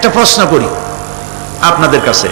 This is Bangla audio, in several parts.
একটা প্রশ্ন করি আপনাদের কাছে,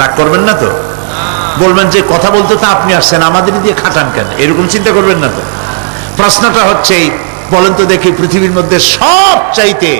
রাগ করবেন না তো? বলবেন যে কথা বলতে তো আপনি আসছেন, আমাদের দিয়ে খাটান কেন, এরকম চিন্তা করবেন না তো? প্রশ্নটা হচ্ছে, বলেন তো দেখি, পৃথিবীর মধ্যে সবচাইতে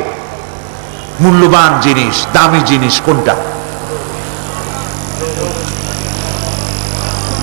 মূল্যবান জিনিস, দামি জিনিস কোনটা?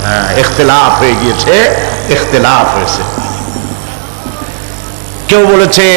হ্যাঁ, ইখতিলাফ হয়ে গিয়েছে, ইখতিলাফ হয়েছে। কেউ বলেছে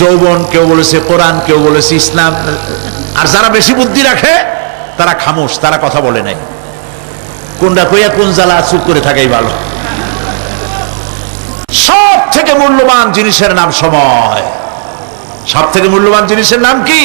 যৌবন, কেউ বলেছে কোরআন, কেউ বলেছে ইসলাম। আর যারা বেশি বুদ্ধি রাখে তারা খামোশ, তারা কথা বলে নাই। কোনটা কইয়া কোন জ্বালা চুপ করে থাকাই ভালো। সব থেকে মূল্যবান জিনিসের নাম সময়। সব থেকে মূল্যবান জিনিসের নাম কি?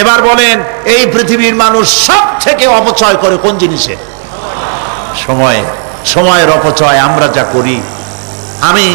এবার বলেন, এই পৃথিবীর মানুষ সব থেকে অপচয় করে কোন জিনিসে? সময়। সময়ের অপচয় আমরা যা করি। আমি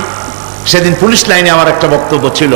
সেদিন পুলিশ লাইনে আমার একটা বক্তব্য ছিল,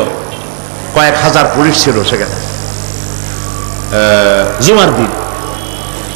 কয়েক হাজার পুলিশ ছিল সেখানে, জুমার দিন।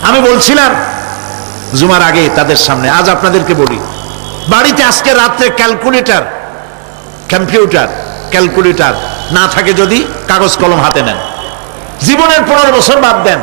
আমি বলছিলাম জুমার আগে তাদের সামনে, আজ আপনাদেরকে বলি, বাড়িতে আজকে রাত্রে ক্যালকুলেটর, কম্পিউটার, ক্যালকুলেটর না থাকে যদি কাগজ কলম হাতে নেন। জীবনের 15 বছর বাদ দেন,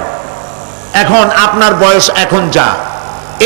এখন আপনার বয়স এখন যা,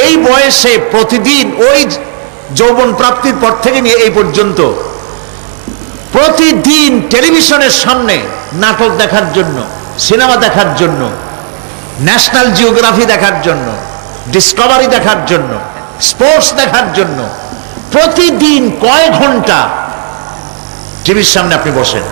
এই বয়সে প্রতিদিন ওই যৌবন প্রাপ্তির পর থেকে নিয়ে এই পর্যন্ত প্রতিদিন টেলিভিশনের সামনে নাটক দেখার জন্য, সিনেমা দেখার জন্য, ন্যাশনাল জিওগ্রাফি দেখার জন্য, ডিসকভারি দেখার জন্য, স্পোর্টস দেখার জন্য প্রতিদিন কয়েক ঘন্টা টিভির সামনে আপনি বসেন।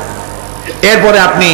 এরপরে আপনি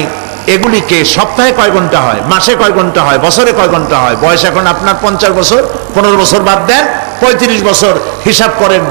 এগুলিকে সপ্তাহে কয় ঘন্টা হয়, মাসে কয় ঘন্টা হয়, বছরে কয় ঘন্টা হয়। বয়স এখন আপনার 50 বছর, 15 বছর বাদ দেন, 35 বছর। হিসাব করেন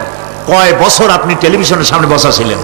কয় বছর আপনি টেলিভিশনের সামনে বসা ছিলেন।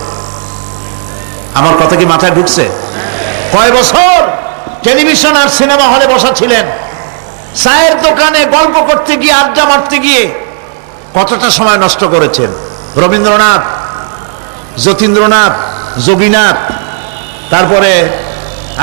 আমার কথা কি মাথায় ঢুকছে? কয় বছর টেলিভিশন আর সিনেমা হলে বসা ছিলেন? চায়ের দোকানে গল্প করতে গিয়ে, আড্ডা মারতে গিয়ে কতটা সময় নষ্ট করেছেন? রবীন্দ্রনাথ, যতীন্দ্রনাথ, যোগীনাথ, তারপরে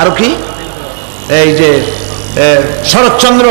আরো কি, এই যে শরৎচন্দ্র,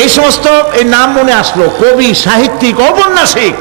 এই সমস্ত এই নাম মনে আসলো। কবি, সাহিত্যিক, ঔপন্যাসিক,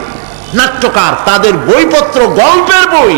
নাট্যকার, তাদের বইপত্র, গল্পের বই,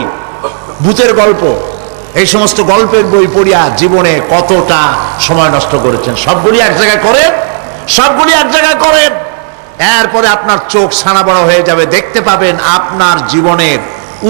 ভূতের গল্প, এই সমস্ত গল্পের বই পড়িয়া জীবনে কতটা সময় নষ্ট করেছেন। সবগুলি এক জায়গায় করেন, সবগুলি এক জায়গায় করেন। এরপরে আপনার চোখ ছানা বড় হয়ে যাবে, দেখতে পাবেন আপনার জীবনের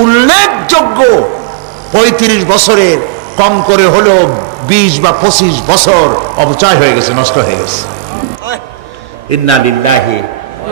উল্লেখযোগ্য 35 বছরের কম করে হলেও 20 বা 25 বছর অপচয় হয়ে গেছে, নষ্ট হয়ে গেছে। ইন্না লিল্লাহি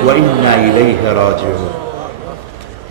ওয়া ইন্না ইলাইহি রাজিউন।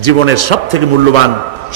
জীবনের সব থেকে মূল্যবান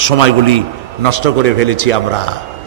সময়গুলি নষ্ট করে ফেলেছি আমরা।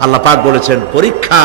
আল্লাহ পাক বলেছেন, পরীক্ষা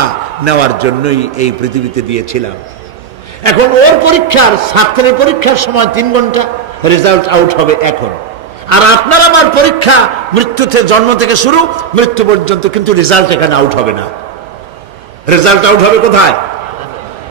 নেওয়ার জন্যই এই পৃথিবীতে দিয়েছিলাম। এখন ওর পরীক্ষার, ছাত্রের পরীক্ষার সময় 3 ঘন্টা, রেজাল্ট আউট হবে এখন। আর আপনার আমার পরীক্ষা মৃত্যুতে, জন্ম থেকে শুরু মৃত্যু পর্যন্ত, কিন্তু রেজাল্ট এখানে আউট হবে না। রেজাল্ট আউট হবে কোথায়?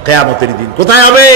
কিয়ামতের দিন। কোথায় হবে?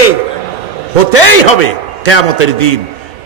হতেই হবে কিয়ামতের দিন।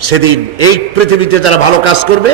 সেদিন এই পৃথিবীতে যারা ভালো কাজ করবে,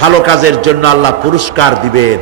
ভালো কাজের জন্য আল্লাহ পুরস্কার দিবেন,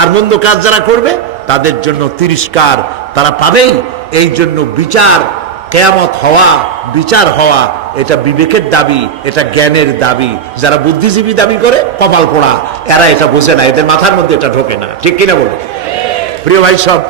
আর মন্দ কাজ যারা করবে তাদের জন্য তিরস্কার তারা পাবেই। এই জন্য বিচার, কিয়ামত হওয়া, বিচার হওয়া, এটা বিবেকের দাবি, এটা জ্ঞানের দাবি। যারা বুদ্ধিজীবী দাবি করে, কপাল পোড়া, এরা এটা বোঝে না, এদের মাথার মধ্যে এটা ঢোকে না। ঠিক কিনা বলে? প্রিয় ভাই সব,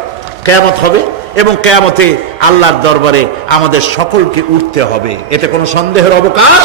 কিয়ামত হবে এবং কিয়ামতে আল্লাহর দরবারে আমাদের সকলকে উঠতে হবে, এতে কোনো সন্দেহের অবকাশ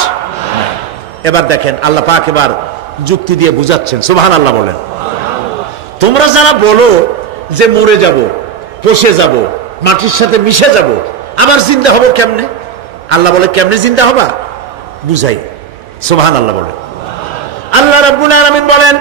নেই। এবার দেখেন আল্লাহ পাক এবার যুক্তি দিয়ে বুঝাচ্ছেন। সুবহানাল্লাহ বলেন। তোমরা যারা বলো যে মরে যাব, পচে যাব, মাটির সাথে মিশে যাব, আবার জিন্দা হবো কেমনে? আল্লাহ বলে, কেমনে জিন্দা হবা বুঝাই। সুবহানাল্লাহ বলেন। আল্লাহ রাব্বুল আলামিন বলেন,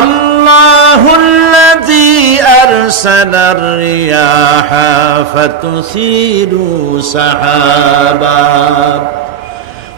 আল্লাহুল্লাযী আরসালার রিয়াহা ফাতুসিরু সাহাবা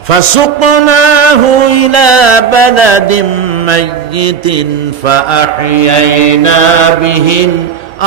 ফাসুকনাহু ইলা বালাদিন মাইয়িতিন ফাআহইয়ানা বিহিল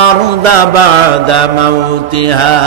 আরদা বা'দা মাউতিহা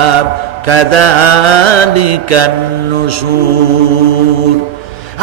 কাযালিকান নুশুর।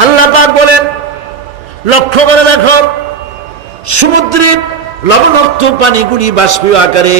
আল্লাহ পাক বলেন, লক্ষ্য করে দেখো, সমুদ্রের লবণাক্ত পানিগুলি বাষ্পীয় আকারে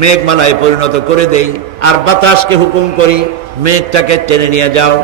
মেঘমালায় পরিণত করে দেই, আর বাতাসকে হুকুম করি মেঘটাকে টেনে নিয়ে যাও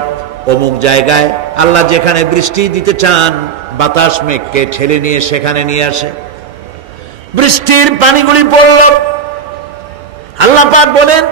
অমুক জায়গায়। আল্লাহ যেখানে বৃষ্টি দিতে চান, বাতাস মেঘকে ঠেলে নিয়ে সেখানে নিয়ে আসে। বৃষ্টির পানিগুলি পড়ল, আল্লাহ পাক বলেন,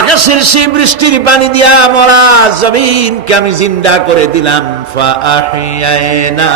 আকাশের সেই বৃষ্টির পানি দিয়া মরা জমিনকে আমি জিন্দা করে দিলাম। ফাআহইয়ানা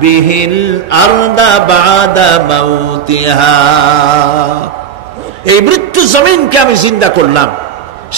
বিহিল আরদা বাদা মাউতিহা, এই মৃত্যু জমিনকে আমি জিন্দা করলাম।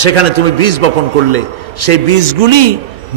সেখানে তুমি বীজ বপন করলে, সেই বীজগুলি,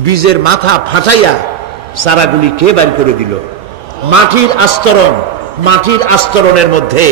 বীজের মাথা ফাটাইয়া চারাগুলি কে বের করে দিল? মাটির আস্তরণ, মাটির আস্তরণের মধ্যে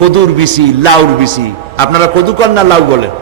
কদুর বিচি, লাউর বিচি। আপনারা কদু কর না লাউ বলেন?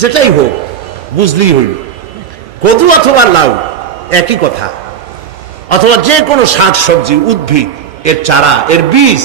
যেটাই হোক, বুঝলেই হইল, কদু অথবা লাউ একই কথা। অথবা যে কোনো শাক সবজি, উদ্ভিদ, এর চারা, এর বীজ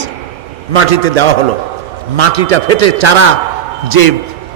মাটিতে দেওয়া হলো। মাটিটা ফেটে চারা, যে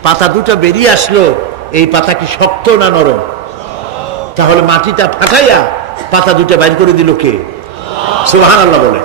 পাতা দুটো বেরিয়ে আসলো, এই পাতা কি শক্ত না নরম? তাহলে মাটিটা ফাটাইয়া পাতা দুটো বাইর করে দিল কে? সুবহানাল্লাহ বলে।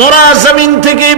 মরা জমিন থেকে,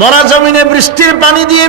মরা জমিনে বৃষ্টির পানি দিয়ে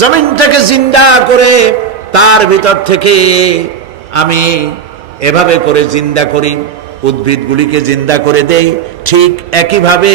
জমিনটাকে জিন্দা করে তার ভিতর থেকে আমি এভাবে করে জিন্দা করি, উদ্ভিদগুলিকে জিন্দা করে দেই। ঠিক একইভাবে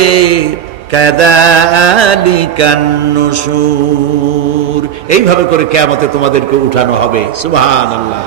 কাযালিকান নুশুর, এইভাবে করে কিয়ামতে তোমাদেরকে উঠানো হবে। সুবহানাল্লাহ।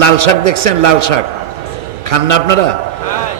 লাল শাক দেখছেন? লাল শাক খান না আপনারা?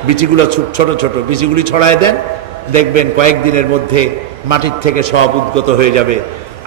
বিচিগুলো ছোট ছোট, বিচিগুলি ছড়ায় দেন, দেখবেন কয়েকদিনের মধ্যে মাটির থেকে সব উদ্গত হয়ে যাবে।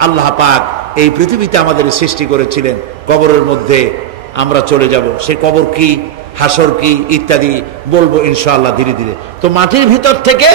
আল্লাহ পাক এই পৃথিবীতে আমাদের সৃষ্টি করেছিলেন, কবরের মধ্যে আমরা চলে যাব। সেই কবর কি, হাসর কি, ইত্যাদি বলবো ইনশাআল্লাহ ধীরে ধীরে। তো মাটির ভিতর থেকে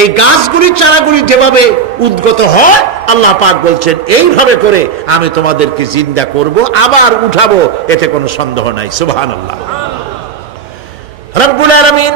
এই গাছগুলি, চারাগুলি যেভাবে উদ্গত হয়, আল্লাহ পাক বলছেন এইভাবে করে আমি তোমাদেরকে জিন্দা করব, আবার উঠাবো, এতে কোনো সন্দেহ নাই। সুবহানাল্লাহ। রব্বুল আলামিন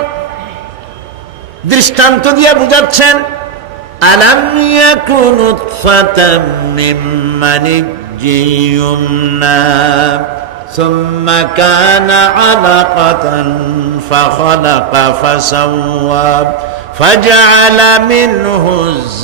দৃষ্টান্ত দিয়ে বুঝাচ্ছেন, আলাম ইয়াকুন নুতফাতাম মিন মানিয়্যিন ইউমনা সুম্মা কানা আলাকাতান ফাখালাকা ফাসাওয়া ফাজআলা মিনহু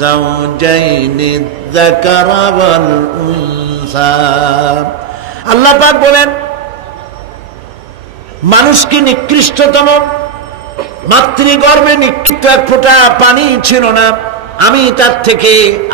যাওজাইনি আয-যাকারা ওয়াল উনসা। আল্লাহ পাক বলেন, মানুষ কি নিকৃষ্টতম? মাতৃগর্ভে নিক্ষিপ্ত এক ফোঁটা পানি ছিল না, আমি তার থেকে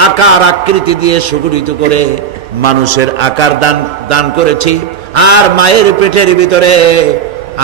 আকার আকৃতি দিয়ে সুগঠিত করে মানুষের আকার দান করেছি। আর মায়ের পেটের ভিতরে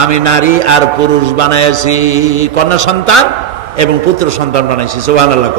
আমি নারী আর পুরুষ বানাইছি, কন্যা সন্তান এবং পুত্র সন্তান বানাইছি। সুবহানাল্লাহ।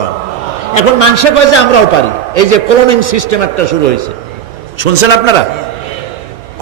এখন মানুষে কয় যে আমরাও পারি। এই যে ক্লোনিং সিস্টেম একটা শুরু হয়েছে, শুনছেন আপনারা?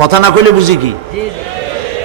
কথা না কইলে বুঝি কি?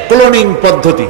ক্লোনিং পদ্ধতি।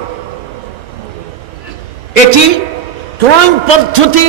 এটি ক্লোনিং পদ্ধতি,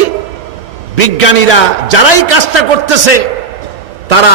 বিজ্ঞানীরা যারাই কাজটা করতেছে, তারা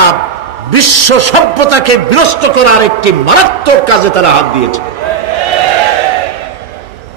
বিশ্ব সভ্যতাকে বিনষ্ট করার একটি মারাত্মক কাজে তারা হাত দিয়েছে।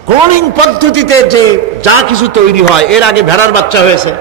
ক্লোনিং পদ্ধতিতে যে যা কিছু তৈরি হয়, এর আগে ভেড়ার বাচ্চা হয়েছে,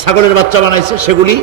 ছাগলের বাচ্চা বানাইছে, সেগুলি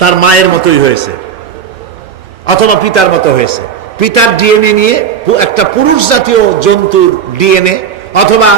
তার মায়ের মতোই হয়েছে অথবা পিতার মতো হয়েছে। পিতার ডিএনএ নিয়ে একটা পুরুষ জাতীয় জন্তুর ডিএনএ অথবা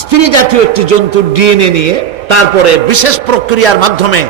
স্ত্রী জাতীয় একটি জন্তুর ডিএনএ নিয়ে তারপরে বিশেষ প্রক্রিয়ার মাধ্যমে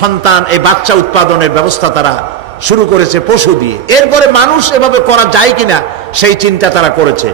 সন্তান, এই বাচ্চা উৎপাদনের ব্যবস্থা তারা শুরু করেছে পশু দিয়ে। এরপরে মানুষ এভাবে করা যায় কিনা সেই চিন্তা তারা করেছে।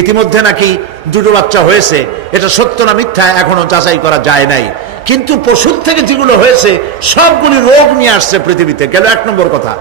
ইতিমধ্যে নাকি দুটো বাচ্চা হয়েছে, এটা সত্য না মিথ্যা এখনো যাচাই করা যায় নাই। কিন্তু পশুর থেকে যেগুলো হয়েছে সবগুলি রোগ নিয়ে আসছে পৃথিবীতে, গেল এক নম্বর কথা।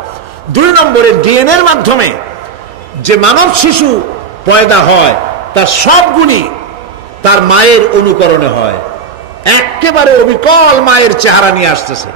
দুই নম্বরে ডিএনএর মাধ্যমে যে মানব শিশু পয়দা হয় তার সবগুলি তার মায়ের অনুকরণে হয়। একেবারে অবিকল মায়ের চেহারা নিয়ে আসতেছে,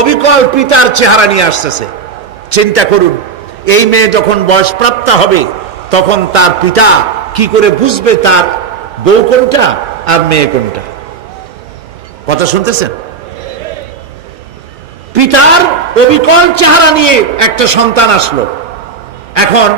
অবিকল পিতার চেহারা নিয়ে আসতেছে। চিন্তা করুন, এই মেয়ে যখন বয়সপ্রাপ্ত হবে তখন তার পিতা কি করে বুঝবে তার বউ কোনটা আর মেয়ে কোনটা? কথা শুনতেছেন? পিতার অবিকল চেহারা নিয়ে একটা সন্তান আসলো, এখন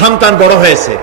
সন্তান বড় হয়েছে,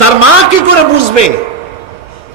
তার মা কি করে বুঝবে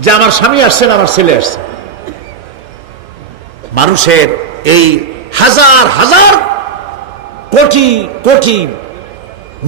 যে আমার স্বামী আসছেন, আমার ছেলে আসছে? মানুষের এই হাজার হাজার crore crore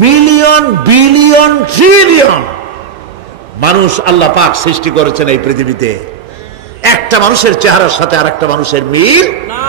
million billion trillion মানুষ আল্লাহ পাক সৃষ্টি করেছেন এই পৃথিবীতে। একটা মানুষের চেহারার সাথে আর একটা মানুষের মিল না,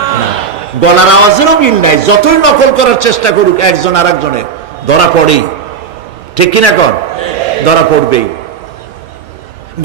গলার আওয়াজেরও মিল নাই। যতই নকল করার চেষ্টা করুক একজন আর একজনের, ধরা পড়েই। ঠিক কিনা কন? ধরা পড়বেই।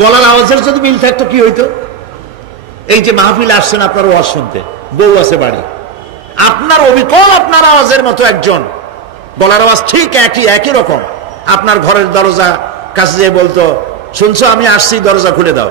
গলার আওয়াজের যদি মিল থাকতো কি হইতো? এই যে মাহফিল আসছেন আপনার ওয়াজ শুনতে, বউ আছে বাড়ি, আপনার অবিকল আপনার আওয়াজের মতো একজন, গলার আওয়াজ ঠিক একই রকম, আপনার ঘরের দরজা কাছে যেয়ে বলতো, শুনছো আমি আসছি, দরজা খুলে দাও।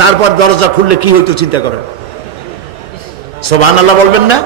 তারপর দরজা খুললে কি হইতো চিন্তা করেন। সুবহানাল্লাহ বলবেন না?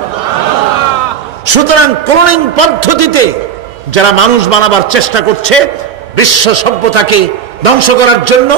সুতরাং ক্লোনিং পদ্ধতিতে যারা মানুষ বানাবার চেষ্টা করছে, বিশ্ব সভ্যতাকে ধ্বংস করার জন্য,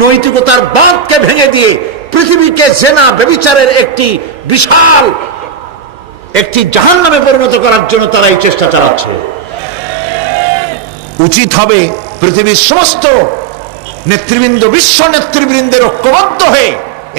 নৈতিকতার বাঁধকে ভেঙে দিয়ে পৃথিবীকে জেনা ব্যভিচারের একটি বিশাল একটি জাহান্নামে পরিণত করার জন্য তারা এই চেষ্টা চালাচ্ছে। উচিত হবে পৃথিবীর সমস্ত নেতৃবৃন্দ, বিশ্ব নেতৃবৃন্দের ঐক্যবদ্ধ হয়ে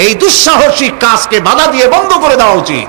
এই দুঃসাহসিক কাজকে বাধা দিয়ে বন্ধ করে দেওয়া উচিত।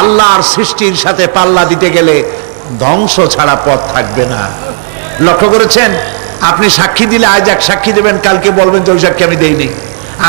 আল্লাহর সৃষ্টির সাথে পাল্লা দিতে গেলে ধ্বংস ছাড়া পথ থাকবে না। লক্ষ্য করেছেন? আপনি সাক্ষী দিলে আজ এক সাক্ষী দেবেন, কালকে বলবেন যে ওই সাক্ষী আমি দেইনি।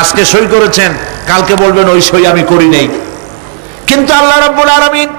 আজকে সই করেছেন, কালকে বলবেন ওই সই আমি করি নাই। কিন্তু আল্লাহ রাব্বুল আলামিন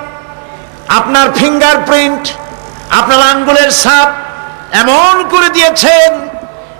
আপনার ফিঙ্গারপ্রিন্ট, আপনার আঙ্গুলের ছাপ এমন করে দিয়েছেন,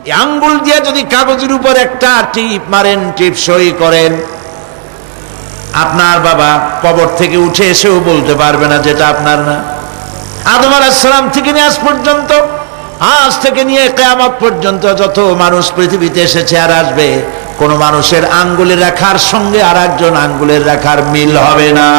এই আঙ্গুল দিয়ে যদি কাগজের উপর একটা টিপ মারেন, টিপ সই করেন, আপনার বাবা কবর থেকে উঠে এসেও বলতে পারবে না যেটা আপনার না। আদম আলাইহিস সালাম থেকে নিয়ে আজ পর্যন্ত, আজ থেকে নিয়ে কিয়ামত পর্যন্ত যত মানুষ পৃথিবীতে এসেছে আর আসবে, কোন মানুষের আঙ্গুলের রেখার সঙ্গে আর একজন আঙ্গুলের রেখার মিল হবে না।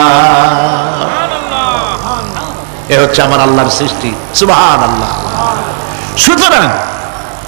এ হচ্ছে আমার আল্লাহর সৃষ্টি। সুবহানাল্লাহ। সুতরাং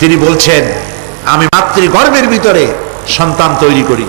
তিনি বলছেন, আমি মাতৃগর্ভের ভিতরে সন্তান তৈরি করি,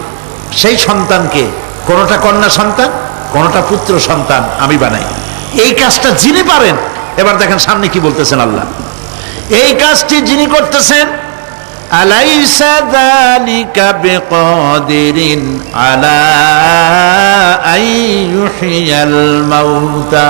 সেই সন্তানকে কোনটা কন্যা সন্তান, কোনটা পুত্র সন্তান আমি বানাই। এই কাজটা যিনি পারেন, এবার দেখেন সামনে কি বলতেছেন আল্লাহ, এই কাজটি যিনি করতেছেন, আলাইসা যালিকা বিকাদিরিন আলা আইয়ুহিয়াল মাউতা।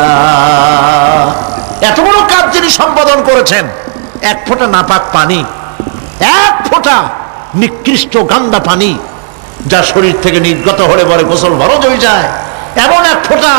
এত বড় কাজ যিনি সম্পাদন করেছেন, এক ফোঁটা নাপাক পানি, এক ফোঁটা নিকৃষ্ট গান্দা পানি যা শরীর থেকে নির্গত হলে পরে গোসল ফরজ হয়ে যায়, এমন এক ফোঁটা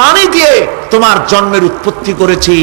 পানি দিয়ে তোমার জন্মের উৎপত্তি করেছি,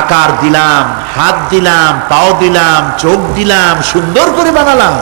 আকার দিলাম, হাত দিলাম, পাও দিলাম, চোখ দিলাম, সুন্দর করে বানালাম,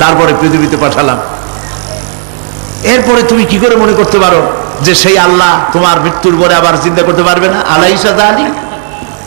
তারপরে পৃথিবীতে পাঠালাম। এরপরে তুমি কি করে মনে করতে পারো যে সেই আল্লাহ তোমার মৃত্যুর পরে আবার জিন্দা করতে পারবে না? আলাইসা যালিক,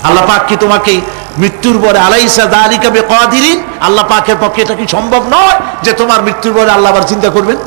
আল্লাহ পাক কি তোমাকে মৃত্যুর পরে, আলাইসা যালিকা বিকাদিরিন, আল্লাহ পাকের পক্ষে এটা কি সম্ভব নয় যে তোমার মৃত্যুর পরে আল্লাহ আবার চিন্তা করবেন?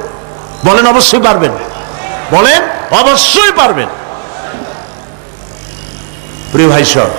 বলেন অবশ্যই পারবেন, বলেন অবশ্যই পারবেন। প্রিয় ভাই সব,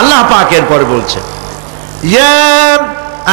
আল্লাহ পাক এর পরে বলছেন, ইয়া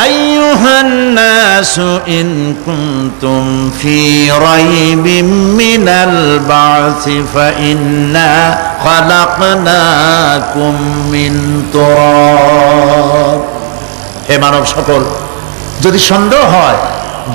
আইয়ুহান নাসু ইন কুনতুম ফি রাইবিম মিনাল বা'সি ফাইন্না খালাকনাকুম মিন তুরাব। হে মানব সকল, যদি সন্দেহ হয়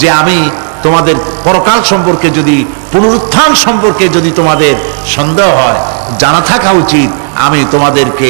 যে আমি তোমাদের পরকাল সম্পর্কে, যদি পুনরুত্থান সম্পর্কে যদি তোমাদের সন্দেহ হয়, জানা থাকা উচিত আমি তোমাদেরকে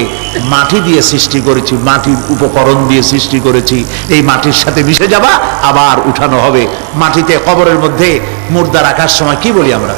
মাটি দিয়ে সৃষ্টি করেছি, মাটির উপকরণ দিয়ে সৃষ্টি করেছি। এই মাটির সাথে মিশে যাবা, আবার উঠানো হবে। মাটিতে কবরের মধ্যে মুর্দা রাখার সময় কি বলি আমরা?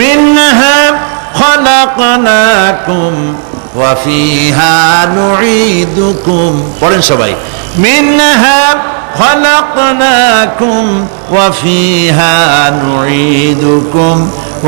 মিনহা খালাকনাকুম ওয়া ফিহা নুঈদুকুম। পড়েন সবাই, মিনহা خلقناكم وفيها نعيدكم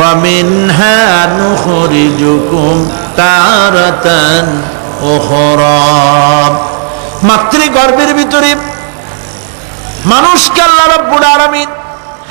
ومنها نخرجكم تارة أخرى। মাতৃগর্ভের ভিতরে মানুষকে আল্লাহ রাব্বুল আলামিন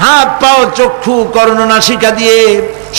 হাত পাও চক্ষু কর্ণনাসিকা দিয়ে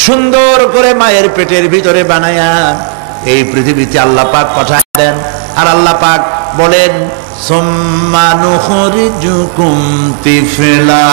সুন্দর করে মায়ের পেটের ভিতরে বানায়া এই পৃথিবীতে আল্লাহ পাক পাঠায় দেন। আর আল্লাহ পাক বলেন, সুম্মা নুখরিজুকুম তিফলা,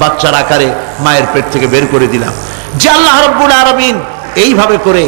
বাচ্চার আকারে মায়ের পেট থেকে বের করে দিলাম। যে আল্লাহ রাব্বুল আলামিন এইভাবে করে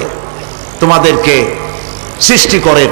তোমাদেরকে সৃষ্টি করেন।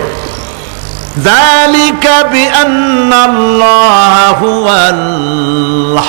যালিকা বিআন্নাল্লাহা হুয়াল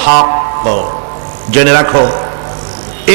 হক। জেনে রাখো,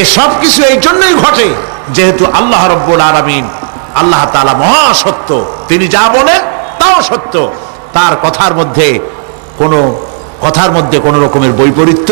এসব কিছু এই জন্যই ঘটে যেহেতু আল্লাহ রাব্বুল আলামিন, আল্লাহ তাআলা মহা সত্য, তিনি যা বলেন তাও সত্য, তার কথার মধ্যে কোনো রকমের বৈপরীত্য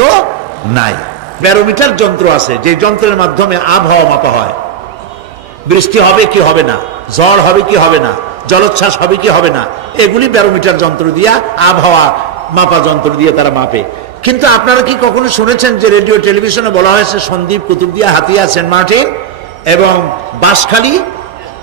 নাই। ব্যারোমিটার যন্ত্র আছে, যে যন্ত্রের মাধ্যমে আবহাওয়া মাপা হয়, বৃষ্টি হবে কি হবে না, ঝড় হবে কি হবে না, জলোচ্ছ্বাস হবে কি হবে না, এগুলি ব্যারোমিটার যন্ত্র দিয়া, আবহাওয়া মাপা যন্ত্র দিয়ে তারা মাপে। কিন্তু আপনারা কি কখনো শুনেছেন যে রেডিও টেলিভিশনে বলা হয়েছে সন্দ্বীপ, কুতুবদিয়া, হাতিয়া, সেন্ট মার্টিন এবং বাঁশখালী,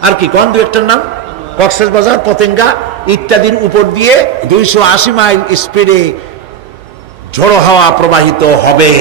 আর কি কোন দু একটার নাম, কক্সবাজার, পতেঙ্গা ইত্যাদির উপর দিয়ে 280 মাইল স্পিডে ঝোড়ো হাওয়া প্রবাহিত হবে।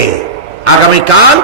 আগামীকাল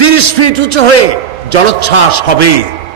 30 ফিট উঁচু হয়ে জলোচ্ছ্বাস হবে,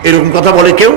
এরকম কথা বলে কেউ?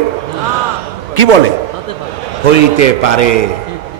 কি বলে? হইতে পারে,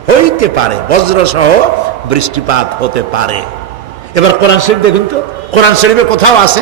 হইতে পারে, বজ্র সহ বৃষ্টিপাত হতে পারে। এবার কোরআন শরীফ দেখুন তো, কোরআন শরীফে কোথাও আছে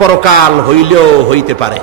পরকাল হইলেও হইতে পারে,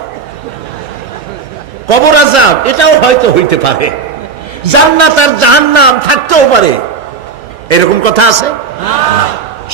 কবর আযাব এটাও হয়তো হইতে পারে, জান্নাত আর জাহান্নাম থাকতেও পারে, এরকম কথা আছে?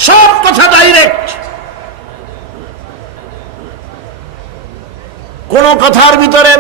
সব কথা ডাইরেক্ট, কোন কথার ভিতরে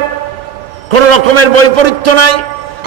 কোন রকমের বৈপরীত্য নাই।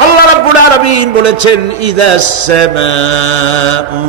আল্লাহ রাব্বুল আলামিন বলেছেন ইযাস সামাউ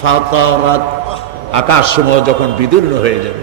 ফাতারাত, আকাশ সমূহ যখন বিদীর্ণ হয়ে যাবে,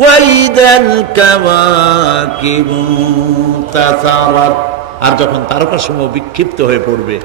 ওয়া ইযাল কাওয়াকিবু তাসারাত, আর যখন তারকা সমূহ বিক্ষিপ্ত হয়ে পড়বে,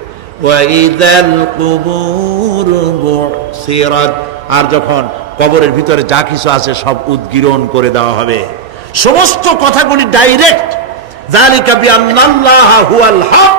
ওয়া ইযাল কুবুর বুসিরাত, আর যখন কবরের ভিতরে যা কিছু আছে সব উদ্গীরণ করে দেওয়া হবে। সমস্ত কথাগুলি ডাইরেক্ট। যালিকা বিআন্নাল্লাহা হুয়াল হক,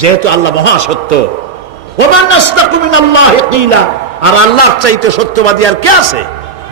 যেহেতু আল্লাহ মহা সত্য। ওয়া মান আসদাকু মিনাল্লাহি কিলা, আর আল্লাহর চাইতে সত্যবাদী আর কে আছে?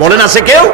বলেন আছে কেউ?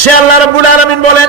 সে আল্লাহ রাব্বুল আলামিন বলেন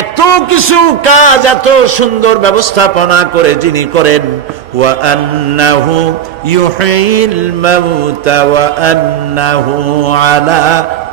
এত কিছু কাজ এত সুন্দর ব্যবস্থাপনা করে যিনি করেন, ওয়া আন্নাহু ইউহিল মাউতা ওয়া আন্নাহু আলা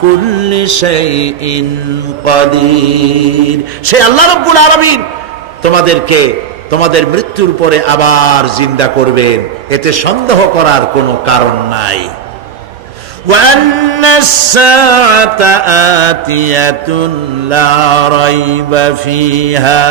কুল্লি শাইইন কাদির। সে আল্লাহ রাব্বুল আলামিন তোমাদেরকে তোমাদের মৃত্যুর পরে আবার জিন্দা করবেন, এতে সন্দেহ করার কোনো কারণ নাই। وَأَنَّ السَّاعَةَ آتِيَةٌ لَا رَيْبَ فِيهَا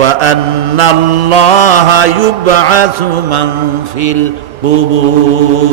وَأَنَّ اللَّهَ يُبْعَثُ مَنْ فِي الْقُبُورِ।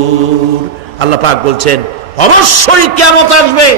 আল্লাহ পাক বলছেন অবশ্যই কিয়ামত আসবে,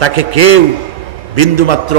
তাকে কেউ বিন্দুমাত্র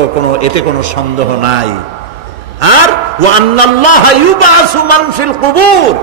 এতে কোনো সন্দেহ নাই। আর وَأَنَّ اللَّهَ يُبْعَثُ مَنْ فِي الْقُبُورِ,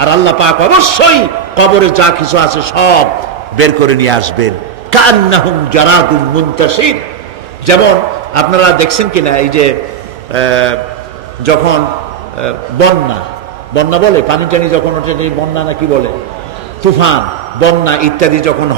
আর আল্লাহ পাক অবশ্যই কবরে যা কিছু আছে সব বের করে নিয়ে আসবেন। কান্নাহুম জারাদুম মুনতাশির, যেমন আপনারা দেখছেন কিনা এই যে যখন বন্যা বলে, পানি টানি যখন ওঠে, বন্যা না কি বলে, তুফান, বন্যা ইত্যাদি যখন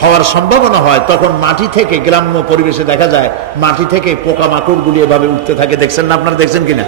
হওয়ার সম্ভাবনা হয়, তখন মাটি থেকে, গ্রাম্য পরিবেশে দেখা যায় মাটি থেকে পোকামাকড়গুলি এভাবে উঠতে থাকে। দেখছেন না? আপনারা দেখছেন কিনা?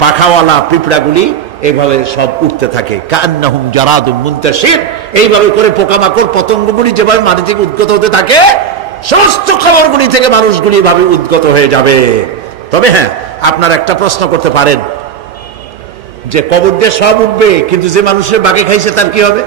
পাখাওয়ালা পিঁপড়াগুলি এইভাবে সব উঠতে থাকে। কান্নাহুম জারাদুম মুনতাশির, এইভাবে করে পোকামাকড় পতঙ্গগুলি যেভাবে মাটি থেকে উদ্গত হতে থাকে, সমস্ত খবরগুলি থেকে মানুষগুলি এভাবে উদ্গত হয়ে যাবে। তবে হ্যাঁ, আপনারা একটা প্রশ্ন করতে পারেন যে কবর দিয়ে সব উঠবে, কিন্তু যে মানুষের বাগে খাইছে তার কি হবে?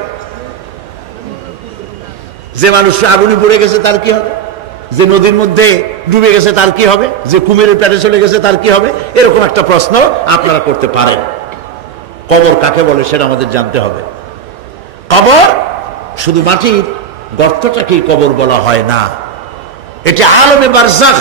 যে মানুষের আগুনে পড়ে গেছে তার কি হবে? যে নদীর মধ্যে ডুবে গেছে তার কি হবে? যে কুমিরের পেটে চলে গেছে তার কি হবে? এরকম একটা প্রশ্ন আপনারা করতে পারেন। কবর কাকে বলে সেটা আমাদের জানতে হবে। কবর শুধু মাটির গর্তটাকেই কবর বলা হয় না, এটি আলমে বারজাখ,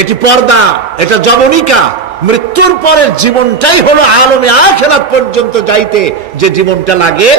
এটি পর্দা, এটা জবনিকা। মৃত্যুর পরের জীবনটাই হলো আলমে আখিরাত পর্যন্ত যাইতে যে জীবনটা লাগে,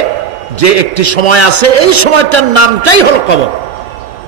যে একটি সময় আছে, এই সময়টার নামটাই হলো কবর।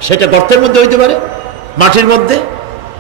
সেটা গর্তের মধ্যে হইতে পারে, মাটির মধ্যে,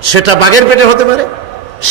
সেটা বাঘের পেটে হতে পারে,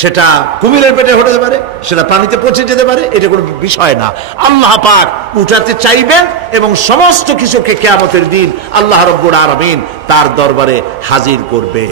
সেটা কুমিরের পেটে হতে পারে, সেটা পানিতে পচে যেতে পারে, এটা কোনো বিষয় না। আল্লাহ পাক উঠাতে চাইবেন এবং সমস্ত কিছুকে কিয়ামতের দিন আল্লাহ রাব্বুল আলামিন তার দরবারে হাজির করবে।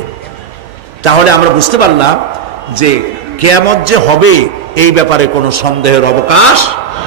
তাহলে আমরা বুঝতে পারলাম যে কিয়ামত যে হবে এই ব্যাপারে কোনো সন্দেহের অবকাশ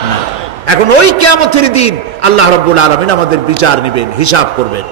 নাই। এখন ওই কিয়ামতের দিন আল্লাহ রাব্বুল আলামিন আমাদের বিচার নেবেন, হিসাব করবেন।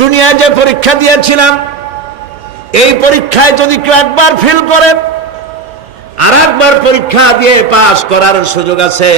দুনিয়ায় যে পরীক্ষা দিয়েছিলাম, এই পরীক্ষায় যদি কেউ একবার ফেল করে, আর একবার পরীক্ষা দিয়ে পাস করার সুযোগ আছে,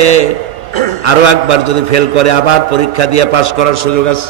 আরো একবার যদি ফেল করে আবার পরীক্ষা দিয়ে পাস করার সুযোগ আছে।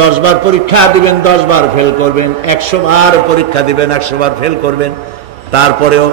10 বার পরীক্ষা দিবেন, 10 বার ফেল করবেন, 100 বার পরীক্ষা দিবেন, 100 বার ফেল করবেন, তারপরেও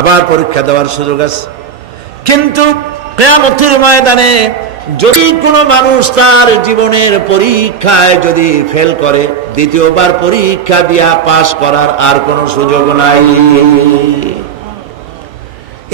আবার পরীক্ষা দেওয়ার সুযোগ আছে। কিন্তু কিয়ামতের ময়দানে যদি কোনো মানুষ তার জীবনের পরীক্ষায় যদি ফেল করে, দ্বিতীয়বার পরীক্ষা দিয়া পাস করার আর কোনো সুযোগ নাই।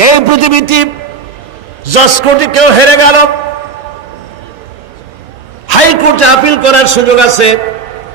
এই পৃথিবীতে 10 কোটি কেউ হেরে গেল, হাইকোর্টে আপিল করার সুযোগ আছে।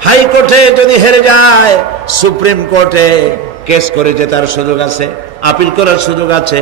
হাইকোর্টে যদি হেরে যায় সুপ্রিম কোর্টে কেস করে জেতার সুযোগ আছে, আপিল করার সুযোগ আছে।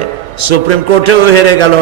সুপ্রিম কোর্টেও হেরে গেল,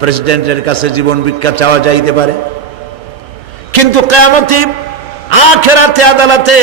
প্রেসিডেন্টের কাছে জীবন ভিক্ষা চাওয়া যাইতে পারে। কিন্তু কিয়ামতে আখিরাতে আদালতে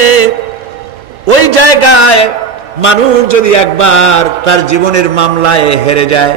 ওই জায়গায় মানুষ যদি একবার তার জীবনের মামলায় হেরে যায়,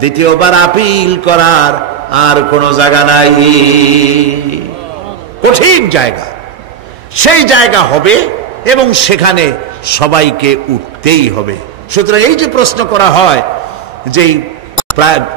দ্বিতীয়বার আপিল করার আর কোনো জায়গা নাই। কঠিন জায়গা, সেই জায়গা হবে এবং সেখানে সবাইকে উঠতেই হবে। সুতরাং এই যে প্রশ্ন করা হয় যে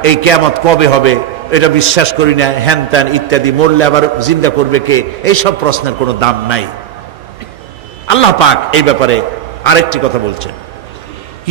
এই কিয়ামত কবে হবে, এটা বিশ্বাস করি না, হ্যান ত্যান ইত্যাদি, মরলে আবার জিন্দা করবে কে, এইসব প্রশ্নের কোনো দাম নাই। আল্লাহ পাক এই ব্যাপারে আরেকটি কথা বলছেন,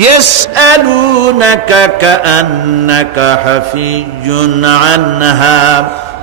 ইয়াসআলুনাকা কাআন্নাকা হাফিজুন আনহা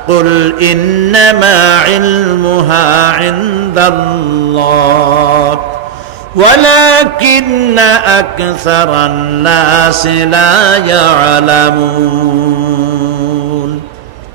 কুল ইন্নামা ইলমুহা ইনদাল্লাহ ওয়ালাকিন্না আকসারান নাসি লা ইয়ালামুন।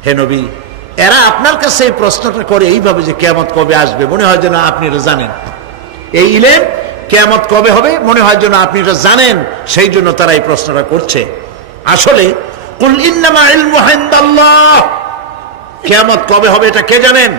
হে নবী, এরা আপনার কাছে এই প্রশ্নটা করে এইভাবে যে কিয়ামত কবে আসবে, মনে হয় যেন আপনি এটা জানেন। এই ইলম কিয়ামত কবে হবে মনে হয় যেন আপনি এটা জানেন, সেই জন্য তারা এই প্রশ্নটা করছে। আসলে কুল ইন্নামা ইলমুহা ইনদাল্লাহ, কিয়ামত কবে হবে এটা কে জানেন?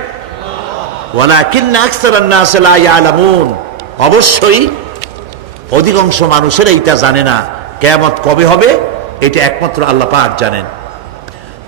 ওয়ালাকিন্না আকসারান নাস লা ইয়ালামুন, অবশ্যই অধিকাংশ মানুষের এইটা জানে না। কিয়ামত কবে হবে এটা একমাত্র আল্লাহ পাক জানেন।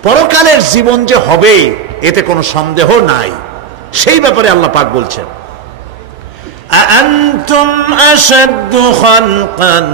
পরকালের জীবন যে হবে এতে কোনো সন্দেহ নাই, সেই ব্যাপারে আল্লাহ পাক বলছেন, আআনতুম আশাদ্দু খালকান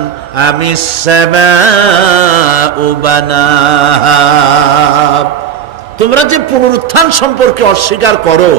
আমিস সামাউ বানাহা। তোমরা যে পুনরুত্থান সম্পর্কে অস্বীকার করো,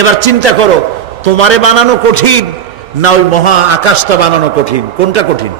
এবার চিন্তা করো, তোমারে বানানো কঠিন না ওই মহা আকাশটা বানানো কঠিন? কোনটা কঠিন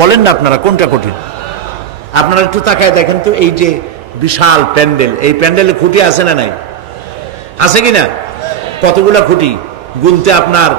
বলেন না আপনারা, কোনটা কঠিন? আপনারা একটু তাকায় দেখেন তো, এই যে বিশাল প্যান্ডেল, এই প্যান্ডেলে খুঁটি আছে না নাই? আছে কিনা? কতগুলা খুঁটি গুনতে আপনার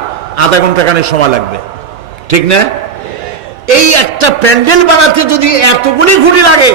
আধা ঘন্টা খানে সময় লাগবে, ঠিক না? এই একটা প্যান্ডেল বানাতে যদি এতগুলি খুঁটি লাগে,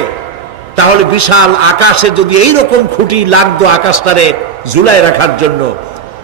তাহলে বিশাল আকাশে যদি এইরকম খুঁটি লাগতো আকাশটারে ঝুলায় রাখার জন্য,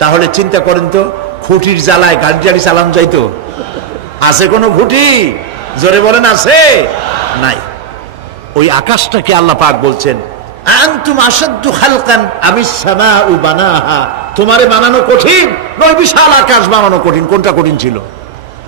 তাহলে চিন্তা করেন তো, খুঁটির জ্বালায় গাড়ি টাড়ি চালান যাইতো? আছে কোনো খুঁটি? জোরে বলেন, আছে? নাই। ওই আকাশটাকে আল্লাহ পাক বলছেন, আনতুম আশাদ্দু খালকান আমিস সামাউ বানাহা। তোমারে বানানো কঠিন না ওই বিশাল আকাশ বানানো কঠিন? কোনটা কঠিন ছিল?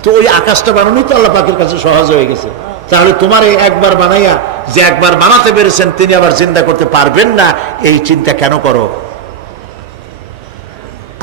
তো ওই আকাশটা বানানোই তো আল্লাহ পাকের কাছে সহজ হয়ে গেছে। তাহলে তোমারে একবার বানাইয়া যে একবার বানাতে পেরেছেন তিনি আবার জিন্দা করতে পারবেন না, এই চিন্তা কেন করো?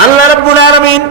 আল্লাহ রাব্বুল আলামিন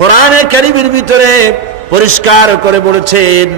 কোরআনে কারীমের ভিতরে পরিষ্কার করে বলেছেন,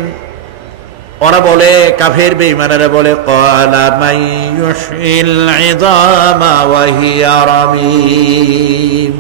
ওরা বলে, কাফের বেঈমানেরা বলে, ক্বালা মান ইউহয়িল ইযামা ওয়া হিয়া রামীম।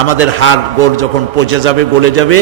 আমাদের হাড় গোড় যখন পচে যাবে, গলে যাবে,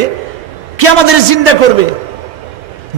কে আমাদের জিন্দা করবে?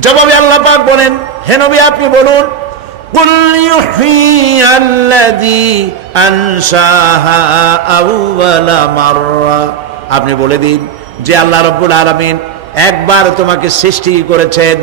জবাবে আল্লাহ পাক বলেন, হে নবী আপনি বলুন, কুল ইউহয়িয়াল্লাযী আনশাহা আউওয়ালা মাররা। আপনি বলে দিন যে আল্লাহ রাব্বুল আলামিন একবার তোমাকে সৃষ্টি করেছেন,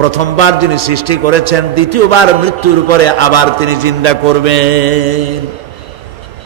প্রথমবার যিনি সৃষ্টি করেছেন, দ্বিতীয়বার মৃত্যুর পরে আবার তিনি জিন্দা করবেন।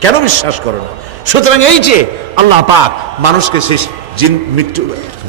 কেন বিশ্বাস করো না? সুতরাং এই যে আল্লাহ পাক মানুষকে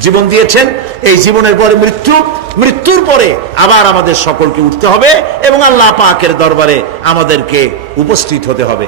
জীবন দিয়েছেন, এই জীবনের পরে মৃত্যু, মৃত্যুর পরে আবার আমাদের সকলকে উঠতে হবে এবং আল্লাহ পাকের দরবারে আমাদেরকে উপস্থিত হতে হবে।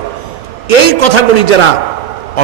এই কথাগুলি যারা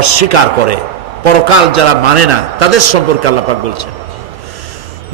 অস্বীকার করে, পরকাল যারা মানে না, তাদের সম্পর্কে আল্লাহ পাক বলছেন,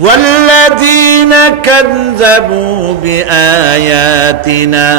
والذين كذبوا بآياتنا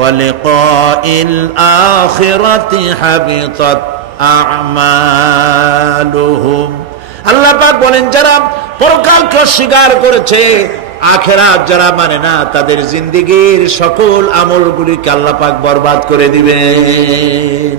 ولقاء الآخرة حبطت أعمالهم। আল্লাহ পাক বলেন, যারা পরকালকে অস্বীকার করেছে, আখিরাত যারা মানে না, তাদের জিন্দেগীর সকল আমলগুলিকে আল্লাহ পাক বরবাদ করে দিবেন।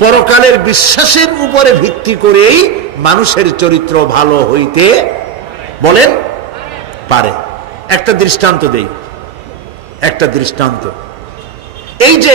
পরকালের বিশ্বাসের উপরে ভিত্তি করেই মানুষের চরিত্র ভালো হইতে বলেন পারে। একটা দৃষ্টান্ত দেই, একটা দৃষ্টান্ত। এই যে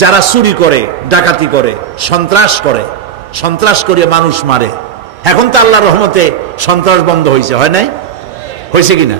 যারা চুরি করে, ডাকাতি করে, সন্ত্রাস করে মানুষ মারে, এখন তো আল্লাহর রহমতে সন্ত্রাস বন্ধ হয়েছে, হয় নাই? হয়েছে কিনা?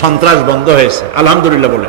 সন্ত্রাস বন্ধ হয়েছে, আলহামদুলিল্লাহ বলে।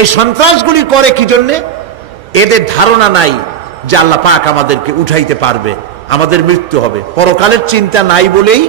এই সন্ত্রাসগুলি করে কি জন্যে? এদের ধারণা নাই যে আল্লাহ পাক আমাদেরকে উঠাইতে পারবে, আমাদের মৃত্যু হবে। পরকালের চিন্তা নাই বলেই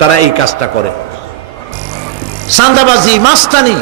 তারা এই কাজটা করে। চাঁদাবাজি, মাস্তানি,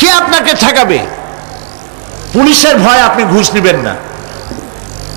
কে আপনাকে ঠেকাবে? পুলিশের ভয় আপনি ঘুষ নেবেন না,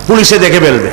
পুলিশে দেখে ফেলবে।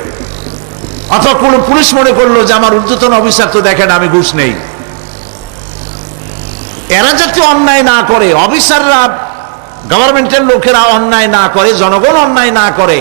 অথবা কোন পুলিশ মনে করলো যে আমার ঊর্ধ্বতন অফিসার তো দেখেন আমি ঘুষ নেই। এরা যাতে অন্যায় না করে, অফিসাররা, গভর্নমেন্টের লোকেরা অন্যায় না করে, জনগণ অন্যায় না করে,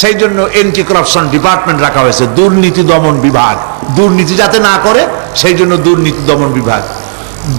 সেই জন্য এন্টি করাপশন ডিপার্টমেন্ট রাখা হয়েছে, দুর্নীতি দমন বিভাগ। দুর্নীতি যাতে না করে সেই জন্য দুর্নীতি দমন বিভাগ।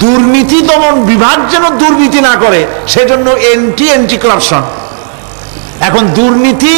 দুর্নীতি দমন বিভাগ যেন দুর্নীতি না করে সেই জন্য এন্টি করাপশন। এখন দুর্নীতি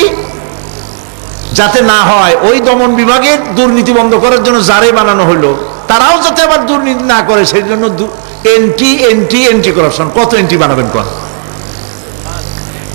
যাতে না হয় ওই দমন বিভাগের দুর্নীতি বন্ধ করার জন্য যারে বানানো হলো, তারাও যাতে আবার দুর্নীতি না করে সেই জন্য এন্টি করাপশন। কত এন্টি বানাবেন? কোন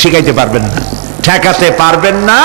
ঠেকাইতে পারবেন না, ঠেকাতে পারবেন না।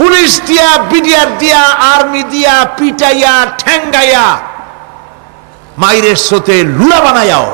পুলিশ দিয়া, বিডিআর দিয়া, আর্মি দিয়া পিটাইয়া, ঠ্যাঙ্গাইয়া, মাইরের স্রোতে লুলা বানাইয়াও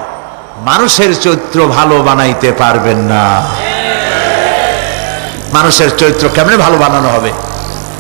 মানুষের চরিত্র ভালো বানাইতে পারবেন না। মানুষের চরিত্র কেমনে ভালো বানানো হবে?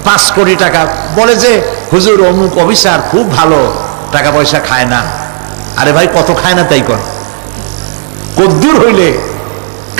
5 কোটি টাকা বলে যে হুজুর অমুক অফিসার খুব ভালো, টাকা পয়সা খায় না। আরে ভাই, কত খায় না তাই কর, কদ্দুর হইলে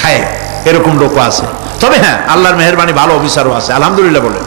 খায়, এরকম লোক আছে। তবে হ্যাঁ, আল্লাহর মেহেরবানি ভালো অফিসারও আছে, আলহামদুলিল্লাহ বলে।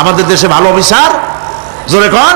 আমাদের দেশে ভালো অফিসার, জোরে কন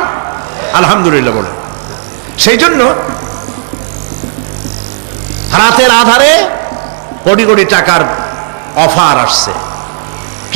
আলহামদুলিল্লাহ বলে। সেই জন্য রাতের আধারে কোটি কোটি টাকার অফার আসছে,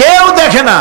কেউ দেখে না।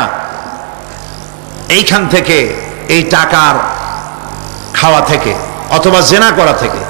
এইখান থেকে, এই টাকার খাওয়া থেকে, অথবা জেনা করা থেকে,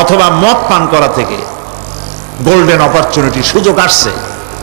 অথবা মদ পান করা থেকে গোল্ডেন অপরচুনিটি, সুযোগ আসছে।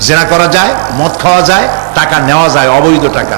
জেনা করা যায়, মদ খাওয়া যায়, টাকা নেওয়া যায়, অবৈধ টাকা।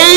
এই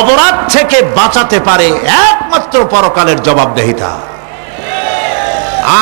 অপরাধ থেকে বাঁচাতে পারে একমাত্র পরকালের জবাবদেহিতা,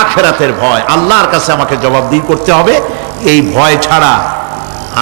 আখিরাতের ভয়। আল্লাহর কাছে আমাকে জবাবদিহি করতে হবে, এই ভয় ছাড়া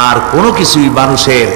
আর কোনো কিছুই মানুষের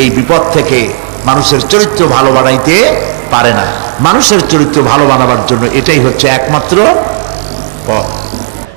এই বিপদ থেকে মানুষের চরিত্র ভালো বানাইতে পারে না। মানুষের চরিত্র ভালো বানাবার জন্য এটাই হচ্ছে একমাত্র পথ।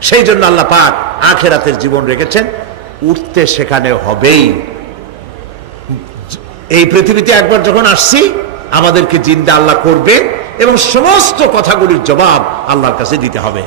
সেই জন্য আল্লাহ পাক আখিরাতের জীবন রেখেছেন, উঠতে সেখানে হবেই। এই পৃথিবীতে একবার যখন আসছি, আমাদেরকে জিন্দা আল্লাহ করবে এবং সমস্ত কথাগুলির জবাব আল্লাহর কাছে দিতে হবে।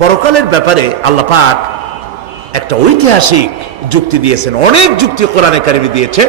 পরকালের ব্যাপারে আল্লাহ পাক একটা ঐতিহাসিক যুক্তি দিয়েছেন, অনেক যুক্তি কোরআনে কারিমে দিয়েছে।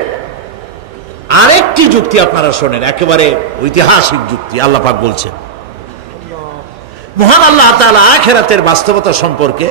আরেকটি যুক্তি আপনারা শোনেন, একেবারে ঐতিহাসিক যুক্তি। আল্লাহ পাক বলছেন, মহান আল্লাহ তাআলা আখিরাতের বাস্তবতা সম্পর্কে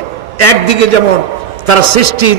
একদিকে যেমন তারা সৃষ্টির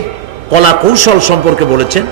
কলা কৌশল সম্পর্কে বলেছেন,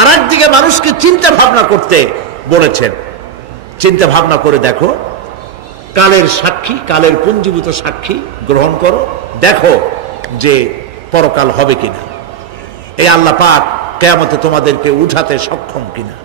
আর একদিকে মানুষকে চিন্তা ভাবনা করতে বলেছেন। চিন্তা ভাবনা করে দেখো, কালের সাক্ষী, কালের পুঞ্জীভূত সাক্ষী গ্রহণ করো, দেখো যে পরকাল হবে কিনা, এই আল্লাহ পাক কিয়ামতে তোমাদেরকে উঠাতে সক্ষম কিনা।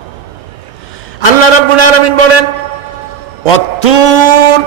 আল্লাহ রাব্বুল আলামিন বলেন, ওয়াত্তুর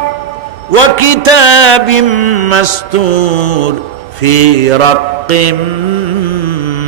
ওয়া কিতাবিম মাসতুর ফি রাক্কিম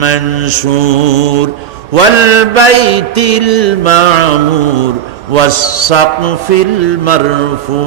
মানশুর ওয়াল বাইতিল মামুর ওয়াস সাকফিল মারফু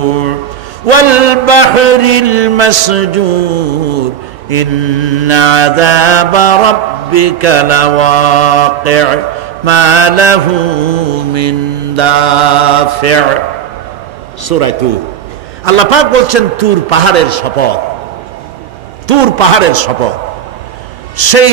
ওয়াল বাহরিল মাসজুর ইন্না আযাবা রাব্বিকা লাওয়াকি' মা লাহু মিন দাফি'। সূরা তুর। আল্লাহ পাক বলছেন, তুর পাহাড়ের শপথ, তুর পাহাড়ের শপথ, সেই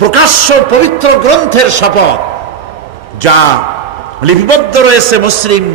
প্রকাশ্য পবিত্র গ্রন্থের শপথ যা লিপিবদ্ধ রয়েছে মসৃণ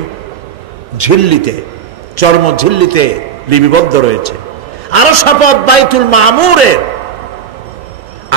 ঝিল্লিতে, চর্ম ঝিল্লিতে লিপিবদ্ধ রয়েছে। আরো শপথ বাইতুল মামুরের,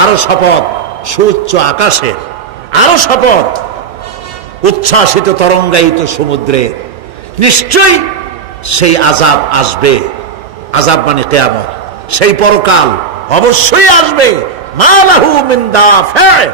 আরো শপথ সুউচ্চ আকাশের, আরো শপথ উচ্ছ্বাসিত তরঙ্গায়িত সমুদ্রে। নিশ্চয়ই সেই আযাব আসবে, আযাব মানে কিয়ামত, সেই পরকাল অবশ্যই আসবে। মা লাহু মিন দাফি',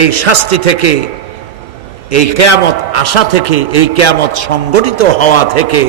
এই শাস্তি থেকে, এই কিয়ামত আসা থেকে, এই কিয়ামত সংগঠিত হওয়া থেকে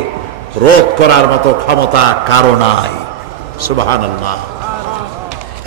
রোধ করার মতো ক্ষমতা কারো নাই। সুবহানাল্লাহ।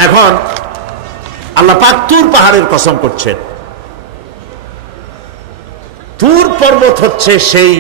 এখন আল্লাহ পাক তুর পাহাড়ের কসম করছেন। তুর পর্বত হচ্ছে সেই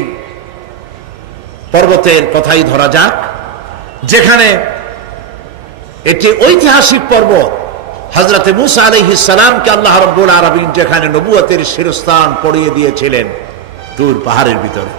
পর্বতের কথাই ধরা যাক, যেখানে একটি ঐতিহাসিক পর্বত, হযরত মূসা আলাইহিস সালামকে আল্লাহ রাব্বুল আলামিন যেখানে নবুয়তের শিরস্থান পড়িয়ে দিয়েছিলেন তুর পাহাড়ের ভিতরে,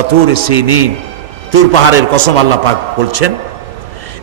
অতুর সিনিন, তুর পাহাড়ের কসম আল্লাহ পাক বলছেন।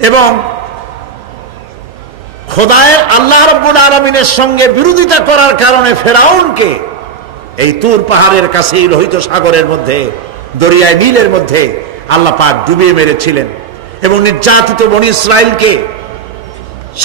এবং খোদায়ের আল্লাহ রাব্বুল আলামিনের সঙ্গে বিরোধিতা করার কারণে ফেরাউনকে এই তুর পাহাড়ের কাছেই লোহিত সাগরের মধ্যে, দরিয়ায় নীলের মধ্যে আল্লাহ পাক ডুবিয়ে মেরেছিলেন এবং নির্যাতিত বনি ইসরাইলকে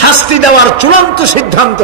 শাস্তি দেওয়ার চূড়ান্ত সিদ্ধান্ত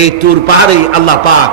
এই তুর পাহাড়েই আল্লাহ পাক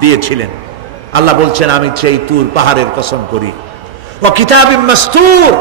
দিয়েছিলেন। আল্লাহ বলছেন, আমি সেই তুর পাহাড়ের কসম করি, ও কিতাবিম মাসতুর,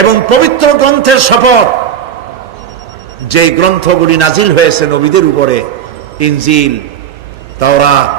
এবং পবিত্র গ্রন্থের শপথ, যে গ্রন্থগুলি নাজিল হয়েছে নবীদের উপরে, ইনজিল, তাওরাত,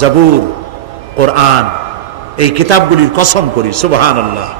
জাবুর, কোরআন, এই কিতাবগুলির কসম করি। সুবহানাল্লাহ।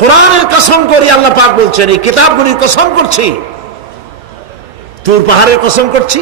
কোরআনের কসম করি, আল্লাহ পাক বলছেন এই কিতাবগুলির কসম করছি, তুর পাহাড়ের কসম করছি,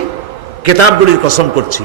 কিতাবগুলির কসম করছি।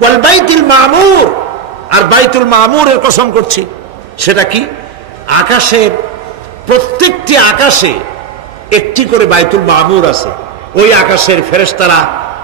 ওয়াল বাইতুল মামুর, আর বাইতুল মামুরের কসম করছি। সেটা কি? আকাশের প্রত্যেকটি আকাশে একটি করে বাইতুল মামুর আছে। ওই আকাশের ফেরেশতারা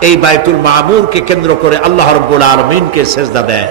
এই বাইতুল মামুরকে কেন্দ্র করে আল্লাহ রাব্বুল আলামিনকে সিজদা দেয়।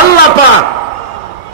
আল্লাহ পাক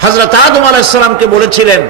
হযরত আদম আলাইহিস সালামকে বলেছিলেন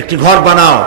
একটি ঘর বানাও,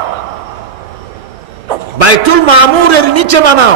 বাইতুল মামুরের নিচে বানাও।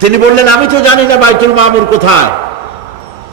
তিনি বললেন, আমি তো জানি না বাইতুল মামুর কোথায়।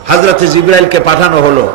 হযরত জিবরাইলকে পাঠানো হলো,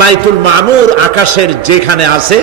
বাইতুল মামুর আকাশের যেখানে আছে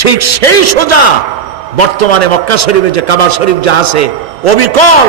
ঠিক সেই সোজা বর্তমানে মক্কা শরীফে যে কাবা শরীফ যা আছে, অবিকল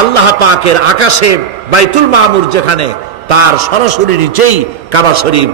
আল্লাহ পাকের আকাশে বাইতুল মামুর যেখানে, তার সরাসরি নিচেই কাবা শরীফ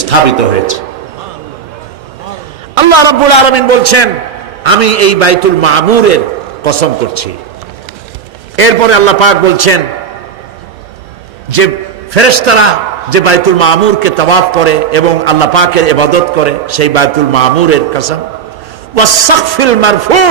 স্থাপিত হয়েছে। আল্লাহ রাব্বুল আলামিন বলছেন, আমি এই বাইতুল মামুরের কসম করছি। এরপরে আল্লাহ পাক বলছেন যে ফেরেশতারা যে বাইতুল মামুরকে তাওয়াফ করে এবং আল্লাহ পাকের ইবাদত করে, সেই বাইতুল মামুরের কসম। ওয়াস-সাকফিল মারফু,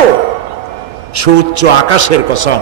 সুউচ্চ আকাশের কসম।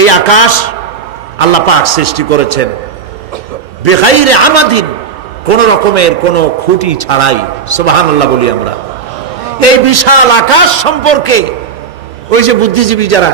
এই আকাশ আল্লাহ পাক সৃষ্টি করেছেন বিগাইরি আমাদিন, কোন রকমের কোন খুঁটি ছাড়াই। সুবহানাল্লাহ বলি আমরা। এই বিশাল আকাশ সম্পর্কে ওই যে বুদ্ধিজীবী যারা,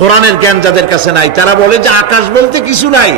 কোরআনের জ্ঞান যাদের কাছে নাই, তারা বলে যে আকাশ বলতে কিছু নাই,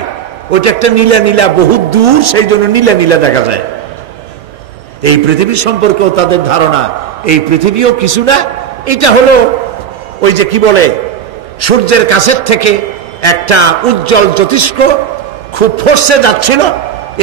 ওইটা একটা নীলা নীলা, বহুত দূর, সেই জন্য নীলা নীলা দেখা যায়। এই পৃথিবী সম্পর্কেও তাদের ধারণা এই পৃথিবীও কিছু না, এটা হলো ওই যে কি বলে, সূর্যের কাছের থেকে একটা উজ্জ্বল জ্যোতিষ্ক খুব ফোর্সে যাচ্ছিল,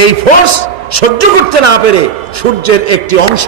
এই ফোর্স সহ্য করতে না পেরে সূর্যের একটি অংশ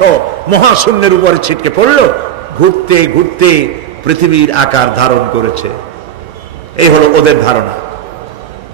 মহাশূন্যের উপরে ছিটকে পড়ল, ঘুরতে ঘুরতে পৃথিবীর আকার ধারণ করেছে। এই হলো ওদের ধারণা।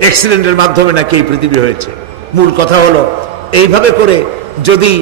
অ্যাক্সিডেন্টের মাধ্যমে নাকি এই পৃথিবী হয়েছে। মূল কথা হলো, এইভাবে করে যদি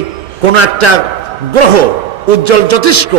কোন একটা গ্রহ উজ্জ্বল জ্যোতিষ্ক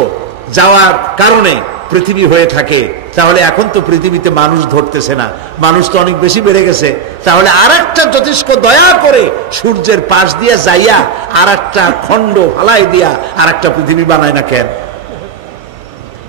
যাওয়ার কারণে পৃথিবী হয়ে থাকে, তাহলে এখন তো পৃথিবীতে মানুষ ধরতেছে না, মানুষ তো অনেক বেশি বেড়ে গেছে, তাহলে আর একটা জ্যোতিষ্ক দয়া করে সূর্যের পাশ দিয়ে যাইয়া আর একটা খণ্ড ফালাই দিয়া আর একটা পৃথিবী বানায় না কেন?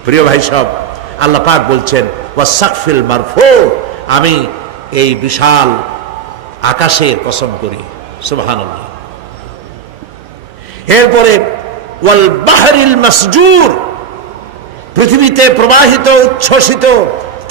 প্রিয় ভাই সব, আল্লাহ পাক বলছেন ওয়াস-সাকফিল মারফু, আমি এই বিশাল আকাশের কসম করি। সুবহানাল্লাহ। এরপরে ওয়াল বাহরিল মাসজুর, পৃথিবীতে প্রবাহিত উচ্ছ্বসিত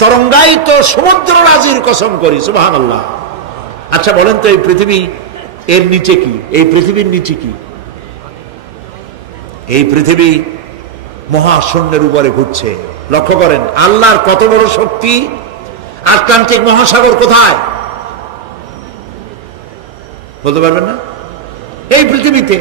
তরঙ্গায়িত সমুদ্র রাজির কসম করি। সুবহানাল্লাহ। আচ্ছা বলেন তো, এই পৃথিবী এর নিচে কি? এই পৃথিবীর নিচে কি? এই পৃথিবী মহাশূন্যের উপরে ঘুরছে। লক্ষ্য করেন আল্লাহর কত বড় শক্তি। আটলান্টিক মহাসাগর কোথায় বলতে পারবেন না? এই পৃথিবীতে।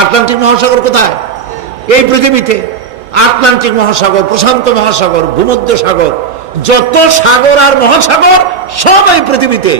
আটলান্টিক মহাসাগর কোথায়? এই পৃথিবীতে। আটলান্টিক মহাসাগর, প্রশান্ত মহাসাগর, ভূমধ্য সাগর, যত সাগর আর মহাসাগর সব এই পৃথিবীতে।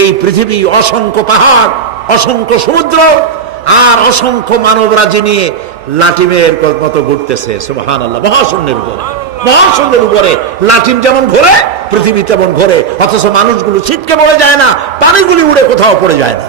এই পৃথিবী অসংখ্য পাহাড়, অসংখ্য সমুদ্র আর অসংখ্য মানবরাজি নিয়ে লাটিমের মতো ঘুরতেছে। সুবহানাল্লাহ। মহাশূন্যের উপরে, মহাশূন্যের উপরে লাটিম যেমন ঘোরে, পৃথিবী তেমন ঘোরে, অথচ মানুষগুলো ছিটকে পড়ে যায় না, পানিগুলি উড়ে কোথাও পড়ে যায় না।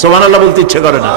সুবহানাল্লাহ বলতে ইচ্ছে করে না।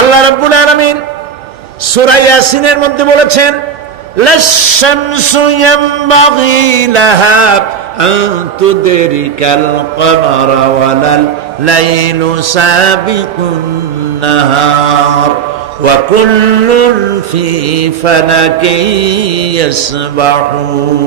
আল্লাহ রাব্বুল আলামিন সূরা ইয়াসিনের মধ্যে বলেছেন, লাশ-শামসু ইয়ানবাগি লাহা আন তুদরিকাল কমারা ওয়ালাল লাইলু সাবিকুন নাহার ওয়া কুল্লুন ফি ফালাকি ইয়াসবাহুন।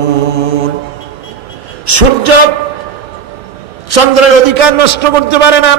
সূর্য চন্দ্রের অধিকার নষ্ট করতে পারে না।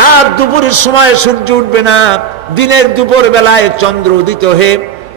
রাত দুপুরের সময় সূর্য উঠবে না, দিনের দুপুর বেলায় চন্দ্র উদিত হয়ে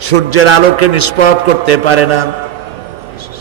সূর্যের আলোকে নিষ্প্রভ করতে পারে না।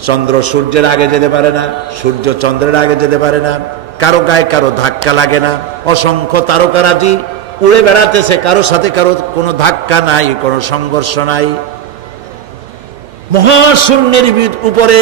চন্দ্র সূর্যের আগে যেতে পারে না, সূর্য চন্দ্রের আগে যেতে পারে না, কারো গায়ে কারো ধাক্কা লাগে না। অসংখ্য তারকারাজি উড়ে বেড়াতেছে, কারো সাথে কারো কোনো ধাক্কা নাই, কোনো সংঘর্ষ নাই। মহাশূন্যের উপরে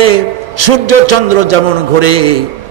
সূর্য চন্দ্র যেমন ঘোরে,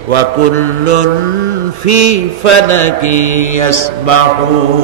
ওয়া কুল্লুন ফি ফালাকি ইয়াসবাহুন।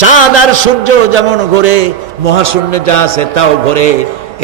চাঁদ আর সূর্য যেমন ঘোরে, মহাশূন্যে যা আছে তাও ঘোরে।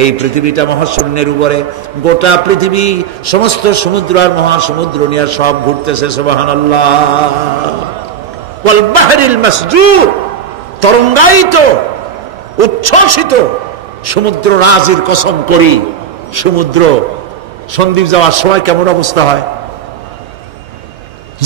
এই পৃথিবীটা মহাশূন্যের উপরে, গোটা পৃথিবী, সমস্ত সমুদ্র আর মহাসমুদ্র নিয়ে সব ঘুরতেছে। সুবহানাল্লাহ। ওয়াল বাহরিল মাসজুর, তরঙ্গায়িত উচ্ছ্বসিত সমুদ্র রাজির কসম করি, সমুদ্র সন্দ্বীপ যাওয়ার সময় কেমন অবস্থা হয়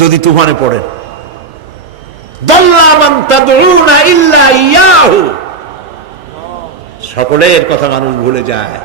যদি তুফানে পড়েন। দাল্লা মান তাদউনা ইল্লা ইয়াহু, সকলের কথা মানুষ ভুলে যায়।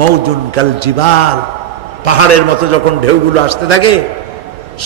মৌজুন কাল জিবাল, পাহাড়ের মতো যখন ঢেউগুলো আসতে থাকে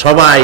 সবাই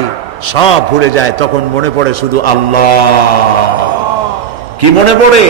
সব ভুলে যায়, তখন মনে পড়ে শুধু আল্লাহ। কি মনে পড়ে?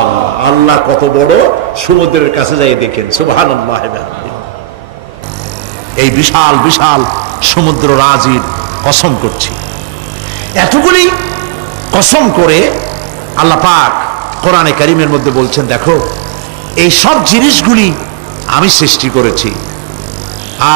আল্লাহ। আল্লাহ কত বড়, সমুদ্রের কাছে যাই দেখেন। সুবহানাল্লাহ। এই বিশাল বিশাল সমুদ্র রাজির কসম করছি। এতগুলি কসম করে আল্লাহ পাক কোরআনে কারীমের মধ্যে বলছেন, দেখো এই সব জিনিসগুলি আমি সৃষ্টি করেছি,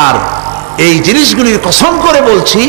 আর এই জিনিসগুলির কসম করে বলছি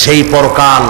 সেই পরকাল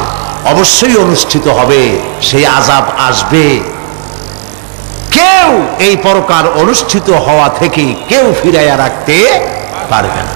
অবশ্যই অনুষ্ঠিত হবে, সেই আযাব আসবে। কেউ এই পরকাল অনুষ্ঠিত হওয়া থেকে কেউ ফিরাইয়া রাখতে পারবে না।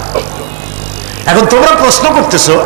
এখন তোমরা প্রশ্ন করতেছো,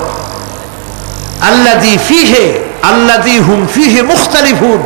আল্লাযী ফীহি আল্লাযী হুম ফীহি মুখতালিফুন,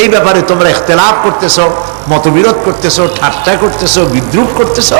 এই ব্যাপারে তোমরা ইখতিলাফ করতেছো, মতবিরোধ করতেছো, ঠাট্টা করতেছো, বিদ্রূপ করতেছো।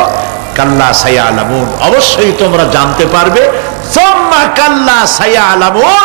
কাল্লা সায়ালামুন, অবশ্যই তোমরা জানতে পারবে। সুম্মা কাল্লা সায়ালামুন,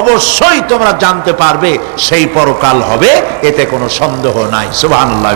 অবশ্যই তোমরা জানতে পারবে সেই পরকাল হবে, এতে কোনো সন্দেহ নাই। সুবহানাল্লাহ।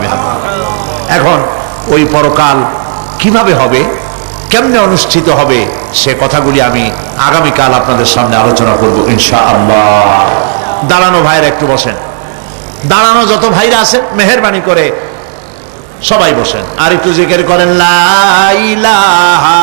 এখন ওই পরকাল কিভাবে হবে, কেমনে অনুষ্ঠিত হবে, সে কথাগুলি আমি আগামীকাল আপনাদের সামনে আলোচনা করব ইনশাআল্লাহ। দাঁড়ানো ভাইরা একটু বসেন, দাঁড়ানো যত ভাইরা আছেন মেহেরবানি করে সবাই বসেন, আর একটু জিকির করেন লা ইলাহা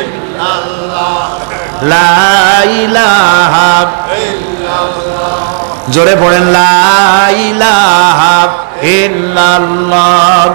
ইল্লাল্লাহ, লা ইলাহা ইল্লাল্লাহ, জোরে পড়েন লা ইলাহা ইল্লাল্লাহ।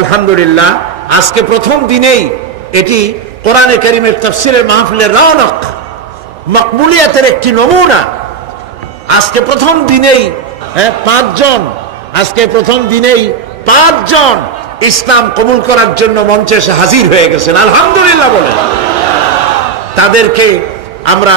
আলহামদুলিল্লাহ, আজকে প্রথম দিনেই এটি কোরআনে কারীমের তাফসীরের মাহফিলের রওনক, মকবুলিয়াতের একটি নমুনা। আজকে প্রথম দিনেই পাঁচজন, আজকে প্রথম দিনেই পাঁচজন ইসলাম কবুল করার জন্য মঞ্চে এসে হাজির হয়ে গেছেন। আলহামদুলিল্লাহ বলেন। তাদেরকে আমরা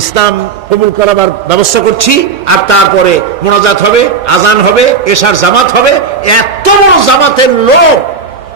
ইসলাম কবুল করাবার ব্যবস্থা করছি, আর তারপরে মোনাজাত হবে, আজান হবে, এশার জামাত হবে। এত বড় জামাতের লোক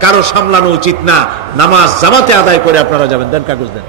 কারো সামলানো উচিত না। নামাজ জামাতে আদায় করে আপনারা যাবেন। দেন কাগজ দেন।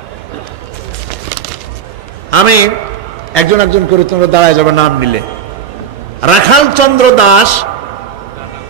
আমি একজন একজন করে তোমরা দাঁড়ায় যাবে নাম নিলে। রাখাল চন্দ্র দাস,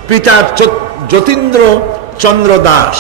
পিতা যতীন্দ্র চন্দ্র দাস,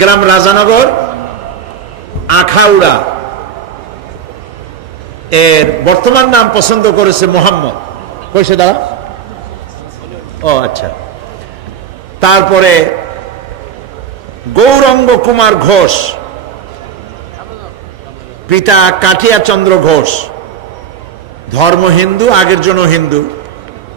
গ্রাম রাজানগর, আখাউড়া। এর বর্তমান নাম পছন্দ করেছে মোহাম্মদ। কইছে দাঁড়া, ও আচ্ছা। তারপরে গৌরঙ্গ কুমার ঘোষ, পিতা কাটিয়া চন্দ্র ঘোষ, ধর্ম হিন্দু, আগের জন্য হিন্দু,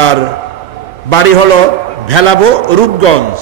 আর বাড়ি হলো ভেলাবো, রূপগঞ্জ।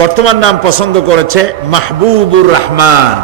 বর্তমান নাম পছন্দ করেছে মাহবুবুর রহমান।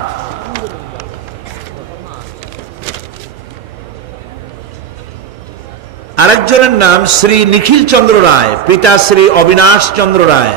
আরেকজনের নাম শ্রী নিখিল চন্দ্র রায়, পিতা শ্রী অবিনাশ চন্দ্র রায়,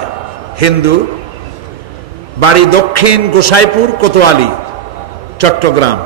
হিন্দু, বাড়ি দক্ষিণ গোসাইপুর, কোতোয়ালি, চট্টগ্রাম।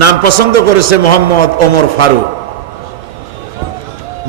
নাম পছন্দ করেছে মোহাম্মদ ওমর ফারুক।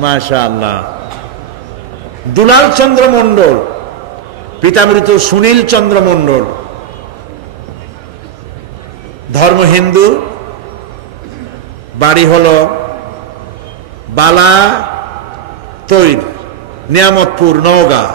মাশাআল্লাহ। দুলাল চন্দ্র মণ্ডল, পিতা মৃত সুনীল চন্দ্র মণ্ডল, ধর্ম হিন্দু, বাড়ি হলো বালা তৈর, নিয়ামতপুর, নওগাঁ।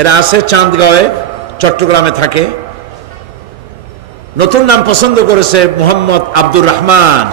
এরা আছে চাঁদগাঁওয়ে, চট্টগ্রামে থাকে। নতুন নাম পছন্দ করেছে মোহাম্মদ আব্দুর রহমান।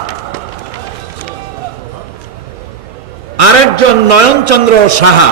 আরেকজন নয়নচন্দ্র সাহা,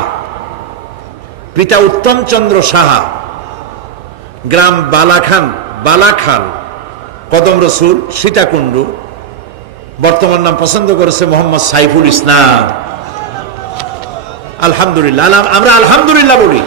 পিতা উত্তম চন্দ্র সাহা, গ্রাম বালাখাল, কদম রসুল, সীতাকুণ্ডু। বর্তমান নাম পছন্দ করেছে মোহাম্মদ সাইফুল ইসলাম। আলহামদুলিল্লাহ, আমরা আলহামদুলিল্লাহ বলি,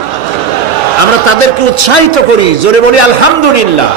আমরা তাদেরকে উৎসাহিত করি, জোরে বলি আলহামদুলিল্লাহ।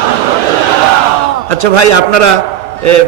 আচ্ছা ভাই, আপনারা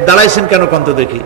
দাঁড়াইছেন কেন কন্ত দেখি?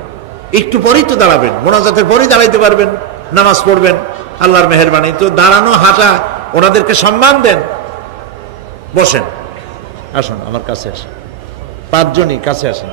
একটু পরেই তো দাঁড়াবেন, মোনাজাতের পরেই দাঁড়াইতে পারবেন, নামাজ পড়বেন, আল্লাহর মেহেরবানি। তো দাঁড়ানো, হাঁটা, ওনাদেরকে সম্মান দেন। বসেন, আসুন আমার কাছে আসেন, 5 জনই কাছে আসেন।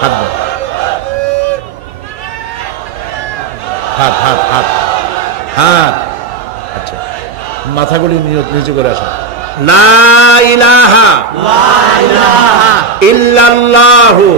হাত দেন, হাত হাত হাত হাত। আচ্ছা, মাথাগুলি নিচু করে আসুন। লা ইলাহা ইল্লাল্লাহু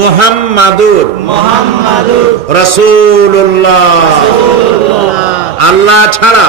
মুহাম্মাদুর রাসূলুল্লাহ। আল্লাহ ছাড়া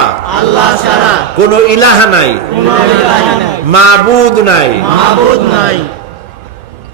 কোনো ইলাহা নাই, মাবুদ নাই।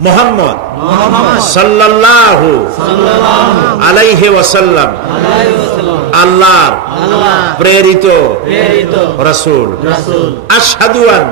মুহাম্মদ সাল্লাল্লাহু আলাইহি ওয়াসাল্লাম আল্লাহর প্রেরিত রাসূল। আশহাদু আন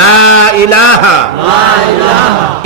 লা ইলাহা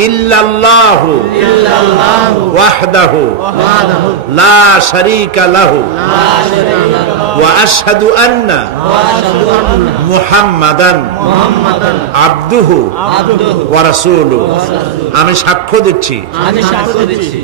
ইল্লাল্লাহু ওয়াহদাহু লা শারীকা লাহু ওয়া আশহাদু আন্না মুহাম্মাদান আবদুহু ওয়া রাসূলুহু। আমি সাক্ষ্য দিচ্ছি,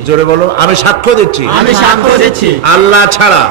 জোরে বলো, আমি সাক্ষ্য দিচ্ছি আল্লাহ ছাড়া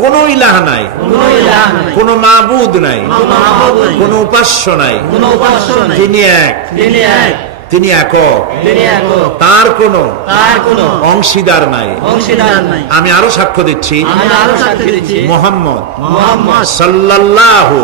কোন ইলাহ নাই, কোন মাবুদ নাই, কোন উপাস্য নাই। তিনি এক, তিনি একক, তার কোন অংশীদার নাই। আমি আরো সাক্ষ্য দিচ্ছি মুহাম্মদ সাল্লাল্লাহু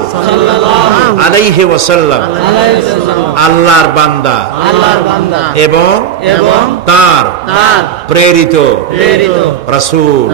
আলাইহি ওয়াসাল্লাম আল্লাহর বান্দা এবং তার প্রেরিত রাসূল।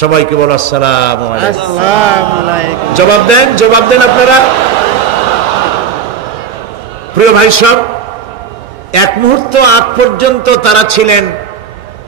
সবাইকে বলো আসসালামু আলাইকুম। জবাব দেন আপনারা। প্রিয় ভাই সব, এক মুহূর্ত আগ পর্যন্ত তারা ছিলেন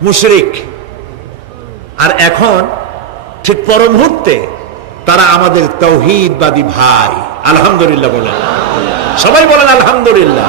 মুশরিক, আর এখন ঠিক পর মুহূর্তে তারা আমাদের তাওহীদবাদী ভাই। আলহামদুলিল্লাহ বলেন, সবাই বলেন আলহামদুলিল্লাহ।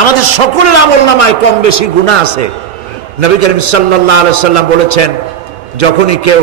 আমাদের সকলের আমলনামায় কম বেশি গুনাহ আছে। নবী করিম সাল্লাল্লাহু আলাইহি সাল্লাম বলেছেন, যখনই কেউ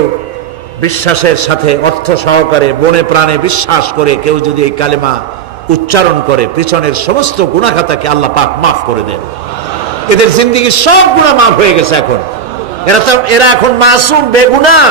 বিশ্বাসের সাথে অর্থ সহকারে মনে প্রাণে বিশ্বাস করে কেউ যদি এই কালেমা উচ্চারণ করে, পিছনের সমস্ত গুনাহ খাতাকে আল্লাহ পাক মাফ করে দেন। এদের জিন্দেগির সব গুনাহ মাফ হয়ে গেছে। এখন এরা এখন মাসুম, বেগুনাহ।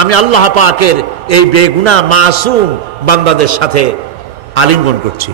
আমি আল্লাহ পাকের এই বেগুনাহ মাসুম বান্দাদের সাথে আলিঙ্গন করছি।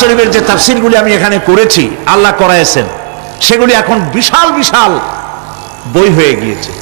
শরীফের যে তাফসীরগুলি আমি এখানে করেছি, আল্লাহ করাইছেন, সেগুলি এখন বিশাল বিশাল বই হয়ে গিয়েছে।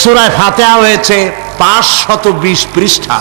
সূরা ফাতিহা হয়েছে 520 পৃষ্ঠা,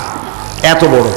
এত বড়।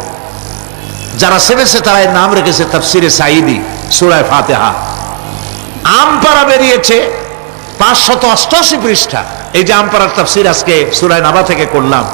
যারা সেরেছে তারা এর নাম রেখেছে তাফসীরে সাঈদী, সূরা ফাতিহা। আমপারা বেরিয়েছে 588 পৃষ্ঠা। এই যে আমপারার তাফসীর আজকে সূরা নাবা থেকে করলাম,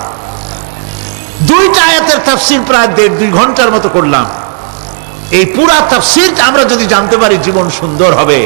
2টা আয়াতের তাফসীর প্রায় 1.5-2 ঘন্টার মতো করলাম। এই পুরা তাফসীর আমরা যদি জানতে পারি, জীবন সুন্দর হবে।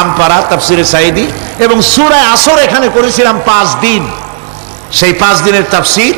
আমপারা, তাফসীরে সাঈদী এবং সূরা আসর এখানে করেছিলাম 5 দিন। সেই 5 দিনের তাফসীর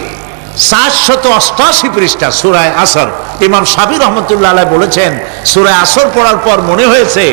788 পৃষ্ঠা সূরা আসর। ইমাম শাফিঈ রাহমাতুল্লাহ আলাইহি বলেছেন, সূরা আসর পড়ার পর মনে হয়েছে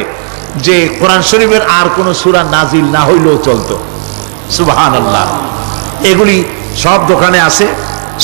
যে কোরআন শরীফের আর কোন সূরা নাজিল না হইলেও চলতো। সুবহানাল্লাহ। এগুলি সব দোকানে আছে,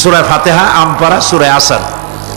সূরা ফাতিহা, আমপারা, সূরা আসর।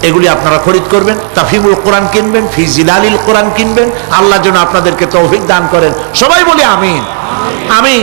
এগুলি আপনারা খরিদ করবেন। তাফহিমুল কোরআন কিনবেন, ফি জিলালিল কোরআন কিনবেন। আল্লাহ যেন আপনাদেরকে তৌফিক দান করেন। সবাই বলি আমিন। আমি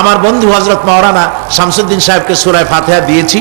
আমার বন্ধু হযরত মাওলানা শামসুদ্দিন সাহেবকে সূরা ফাতিহা দিয়েছি,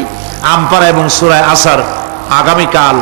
আমপারা এবং সূরা আসর আগামীকাল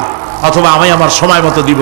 অথবা আমি আমার সময় মতো দিব।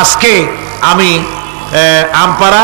আজকে আমি আমপারা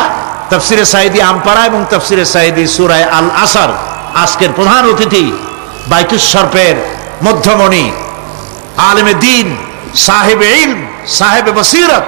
তাফসিরে সাঈদী আমপারা এবং তাফসিরে সাঈদী সূরা আল আসর, আজকের প্রধান অতিথি বাইতুস শরফের মধ্যমণি আলেমে দ্বীন সাহেবে ইলম সাহেবে বসিরত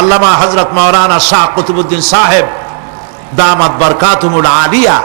আল্লামা হযরত মাওলানা শাহ কুতুবউদ্দিন সাহেব দামাত বারকাতুহুল আলিয়া,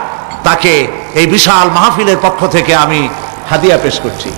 তাকে এই বিশাল মাহফিলের পক্ষ থেকে আমি হাদিয়া পেশ করছি।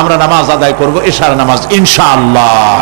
আমরা নামাজ আদায় করব, ইশার নামাজ ইনশাআল্লাহ।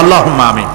আল্লাহুম্মা আমিন।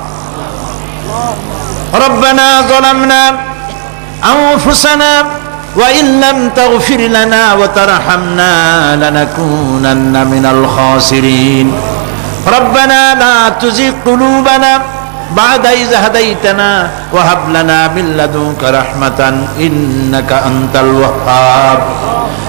রব্বানা যালামনা আনফুসানা ওয়া ইন লাম তাগফির লানা ওয়া তারহামনা লানাকুনান্না মিনাল খাসিরিন। রব্বানা লা তুযিগ কুলুবানা বা'দা ইয হাদাইতানা ওয়া হাব লানা মিন লাদুনকা রাহমাতান ইন্নাকা আনতাল ওয়াহ্হাব।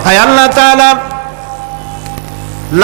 হে আল্লাহ তাআলা,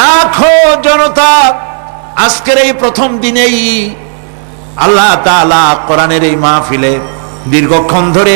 লাখো জনতা আজকের এই প্রথম দিনেই আল্লাহ তাআলা কোরআনের এই মাহফিলে দীর্ঘক্ষণ ধরে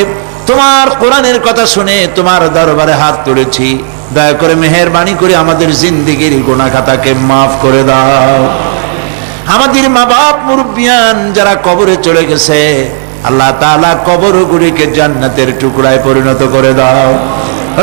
তোমার কোরআনের কথা শুনে তোমার দরবারে হাত তুলেছি। দয়া করে মেহেরবানি করে আমাদের জিন্দেগির গুনাহ খাতাকে মাফ করে দাও। আমাদের মা বাপ মুরব্বিয়ান যারা কবরে চলে গেছে, আল্লাহ তাআলা কবরগুলিকে জান্নাতের টুকরায় পরিণত করে দাও।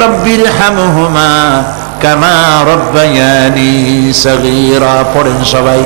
রব্বির হামহুমা কামা রব্বায়ানি সগীরা। পড়েন সবাই,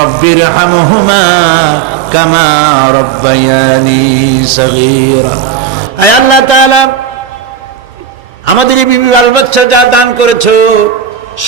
রব্বির হামহুমা কামা রব্বায়ানি সগীরা। আয় আল্লাহ তাআলা, আমাদের এই বিবি বাল বাচ্চা যা দান করেছো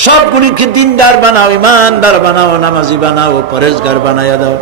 সবগুলিকে দিনদার বানাও, ইমানদার বানাও, নামাজি বানাও, পরেজগার বানাইয়া দাও।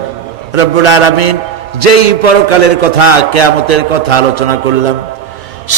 রব্বুল আলামিন, যেই পরকালের কথা কিয়ামতের কথা আলোচনা করলাম,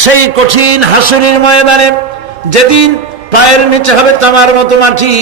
সেই কঠিন হাসরের ময়দানে যেদিন পায়ের নিচে হবে তামার মতো মাটি,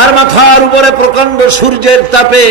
আর মাথার উপরে প্রকাণ্ড সূর্যের তাপে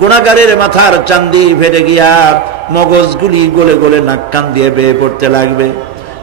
গুনাহগারের মাথার চান্দি ফেটে গিয়া মগজগুলি গলে গলে নাক কান দিয়ে বেয়ে পড়তে লাগবে।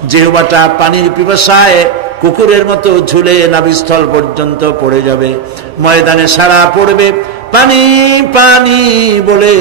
জিহ্বাটা পানির পিপাসায় কুকুরের মতো ঝুলে নাভিস্থল পর্যন্ত পড়ে যাবে। ময়দানে সারা পড়বে পানি পানি বলে।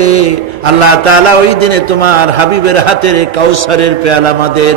আল্লাহ তাআলা ওই দিনে তোমার হাবিবের হাতের কাউসারের পেয়ালা আমাদের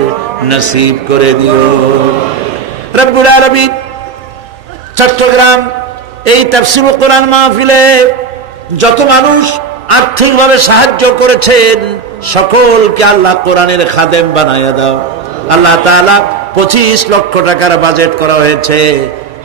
নসিব করে দিও। রব্বুল আলামিন, চট্টগ্রাম এই তাফসীরুল কোরআন মাহফিলে যত মানুষ আর্থিকভাবে সাহায্য করেছেন সকলকে আল্লাহ কোরআনের খাদেম বানাইয়া দাও। আল্লাহ তাআলা 25 লক্ষ টাকার বাজেট করা হয়েছে।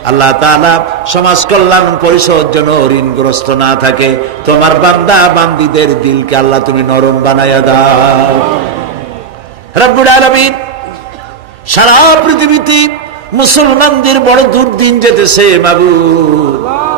আল্লাহ তাআলা সমাজ কল্যাণ পরিষদ যেন ঋণগ্রস্ত না থাকে। তোমার বান্দা বান্দীদের দিলকে আল্লাহ তুমি নরম বানাইয়া দাও। রব্বুল আলামিন, সারা পৃথিবীতে মুসলমানদের বড় দুর্দিন যেতেছে। মাবুদ,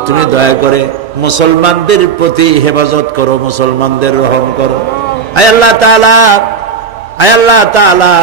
তুমি দয়া করে মুসলমানদের প্রতি হেফাজত করো, মুসলমানদের রহম করো। আয় আল্লাহ তাআলা, আয় আল্লাহ তাআলা,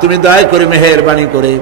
তুমি দয়া করে মেহেরবানি করে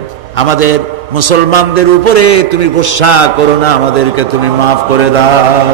আমাদের মুসলমানদের উপরে তুমি গুসা করো না, আমাদেরকে তুমি মাফ করে দাও।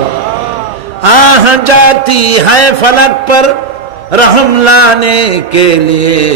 আহ জাতি হায় ফলক पर रहम लाने के लिए,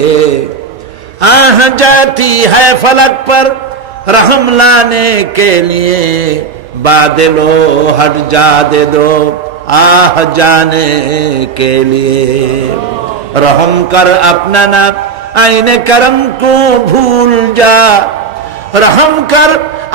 आह जाती है फलक पर रहम लाने के लिए, बादलो हट जा दे दो आह जाने के लिए, रहम कर अपना ना आईने करम को भूल जा, रहम कर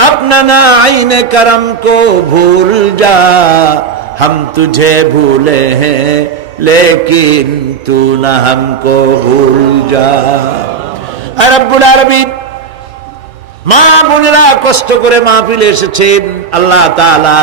अपना ना आईने करम को भूल जा, हम तुझे भूले हैं लेकिन तू न हमको भूल जा। রব্বুল আলামিন, মা বোনেরা কষ্ট করে মাহফিলে এসেছেন, আল্লাহ তাআলা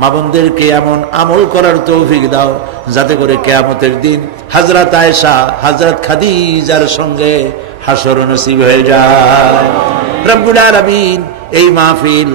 মা বোনদেরকে এমন আমল করার তৌফিক দাও যাতে করে কিয়ামতের দিন হযরত আয়েশা হযরত খাদিজার সঙ্গে হাসর নসিব হয়ে যায়। রব্বুল আলামিন, এই মাহফিল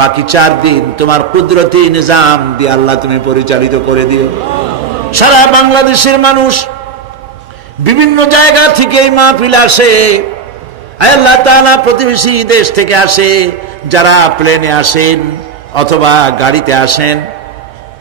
বাকি 4 দিন তোমার কুদরতি নিজাম দিয়ে আল্লাহ তুমি পরিচালিত করে দিও। সারা বাংলাদেশের মানুষ বিভিন্ন জায়গা থেকে এই মাহফিল আসে। আল্লাহ তাআলা প্রতিবেশী দেশ থেকে আসে, যারা প্লেনে আসেন অথবা গাড়িতে আসেন,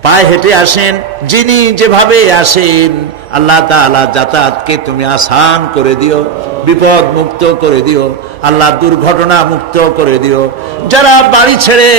পায়ে হেঁটে আসেন, যিনি যেভাবে আসেন আল্লাহ তাআলা যাতায়াতকে তুমি আসান করে দিও, বিপদ মুক্ত করে দিও, আল্লাহ দুর্ঘটনা মুক্ত করে দিও। যারা বাড়ি ছেড়ে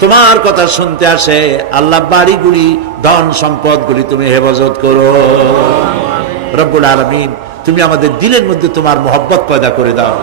তোমার কথা শুনতে আসে আল্লাহ বাড়িগুলি ধন সম্পদগুলি তুমি হেফাজত করো। রব্বুল আলামিন, তুমি আমাদের দিলের মধ্যে তোমার মহব্বত পয়দা করে দাও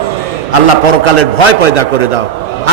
আল্লাহ, পরকালের ভয় পয়দা করে দাও,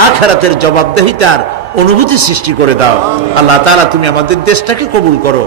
আখিরাতের জবাবদিহিতার অনুভূতি সৃষ্টি করে দাও আল্লাহ তাআলা। তুমি আমাদের দেশটাকে কবুল করো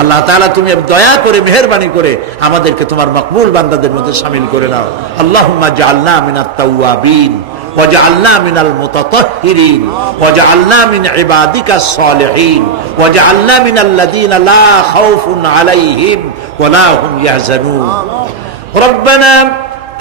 আল্লাহ তাআলা, তুমি দয়া করে মেহেরবানি করে আমাদেরকে তোমার মকবুল বান্দাদের মধ্যে শামিল করে নাও। আল্লাহুম্মা জাআলনা মিনাত তাওয়াবিন ওয়াজআলনা মিনাল মুতাতাহহিরিন ওয়াজআলনা মিন ইবাদিকাস সালিহিন ওয়াজআলনা মিনাল্লাযীনা লা খাউফুন আলাইহিম ওয়া লা হুম ইয়াহজানুন। রব্বানা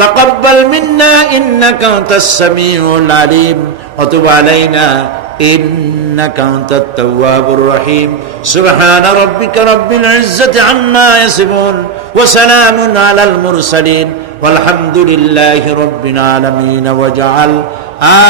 তাকাব্বাল মিন্না ইন্নাকা আনতাস সামিউল আলিম ওয়া তুব আলাইনা إنك أنت التواب الرحيم سبحان ربك رب العزة عما يصفون وسلام على المرسلين والحمد لله رب العالمين واجعل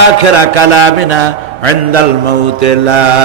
آخر كلامنا عند الموت لا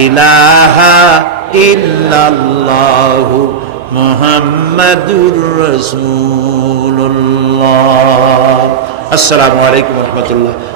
إله إلا الله محمد رسول الله. السلام عليكم ورحمة الله.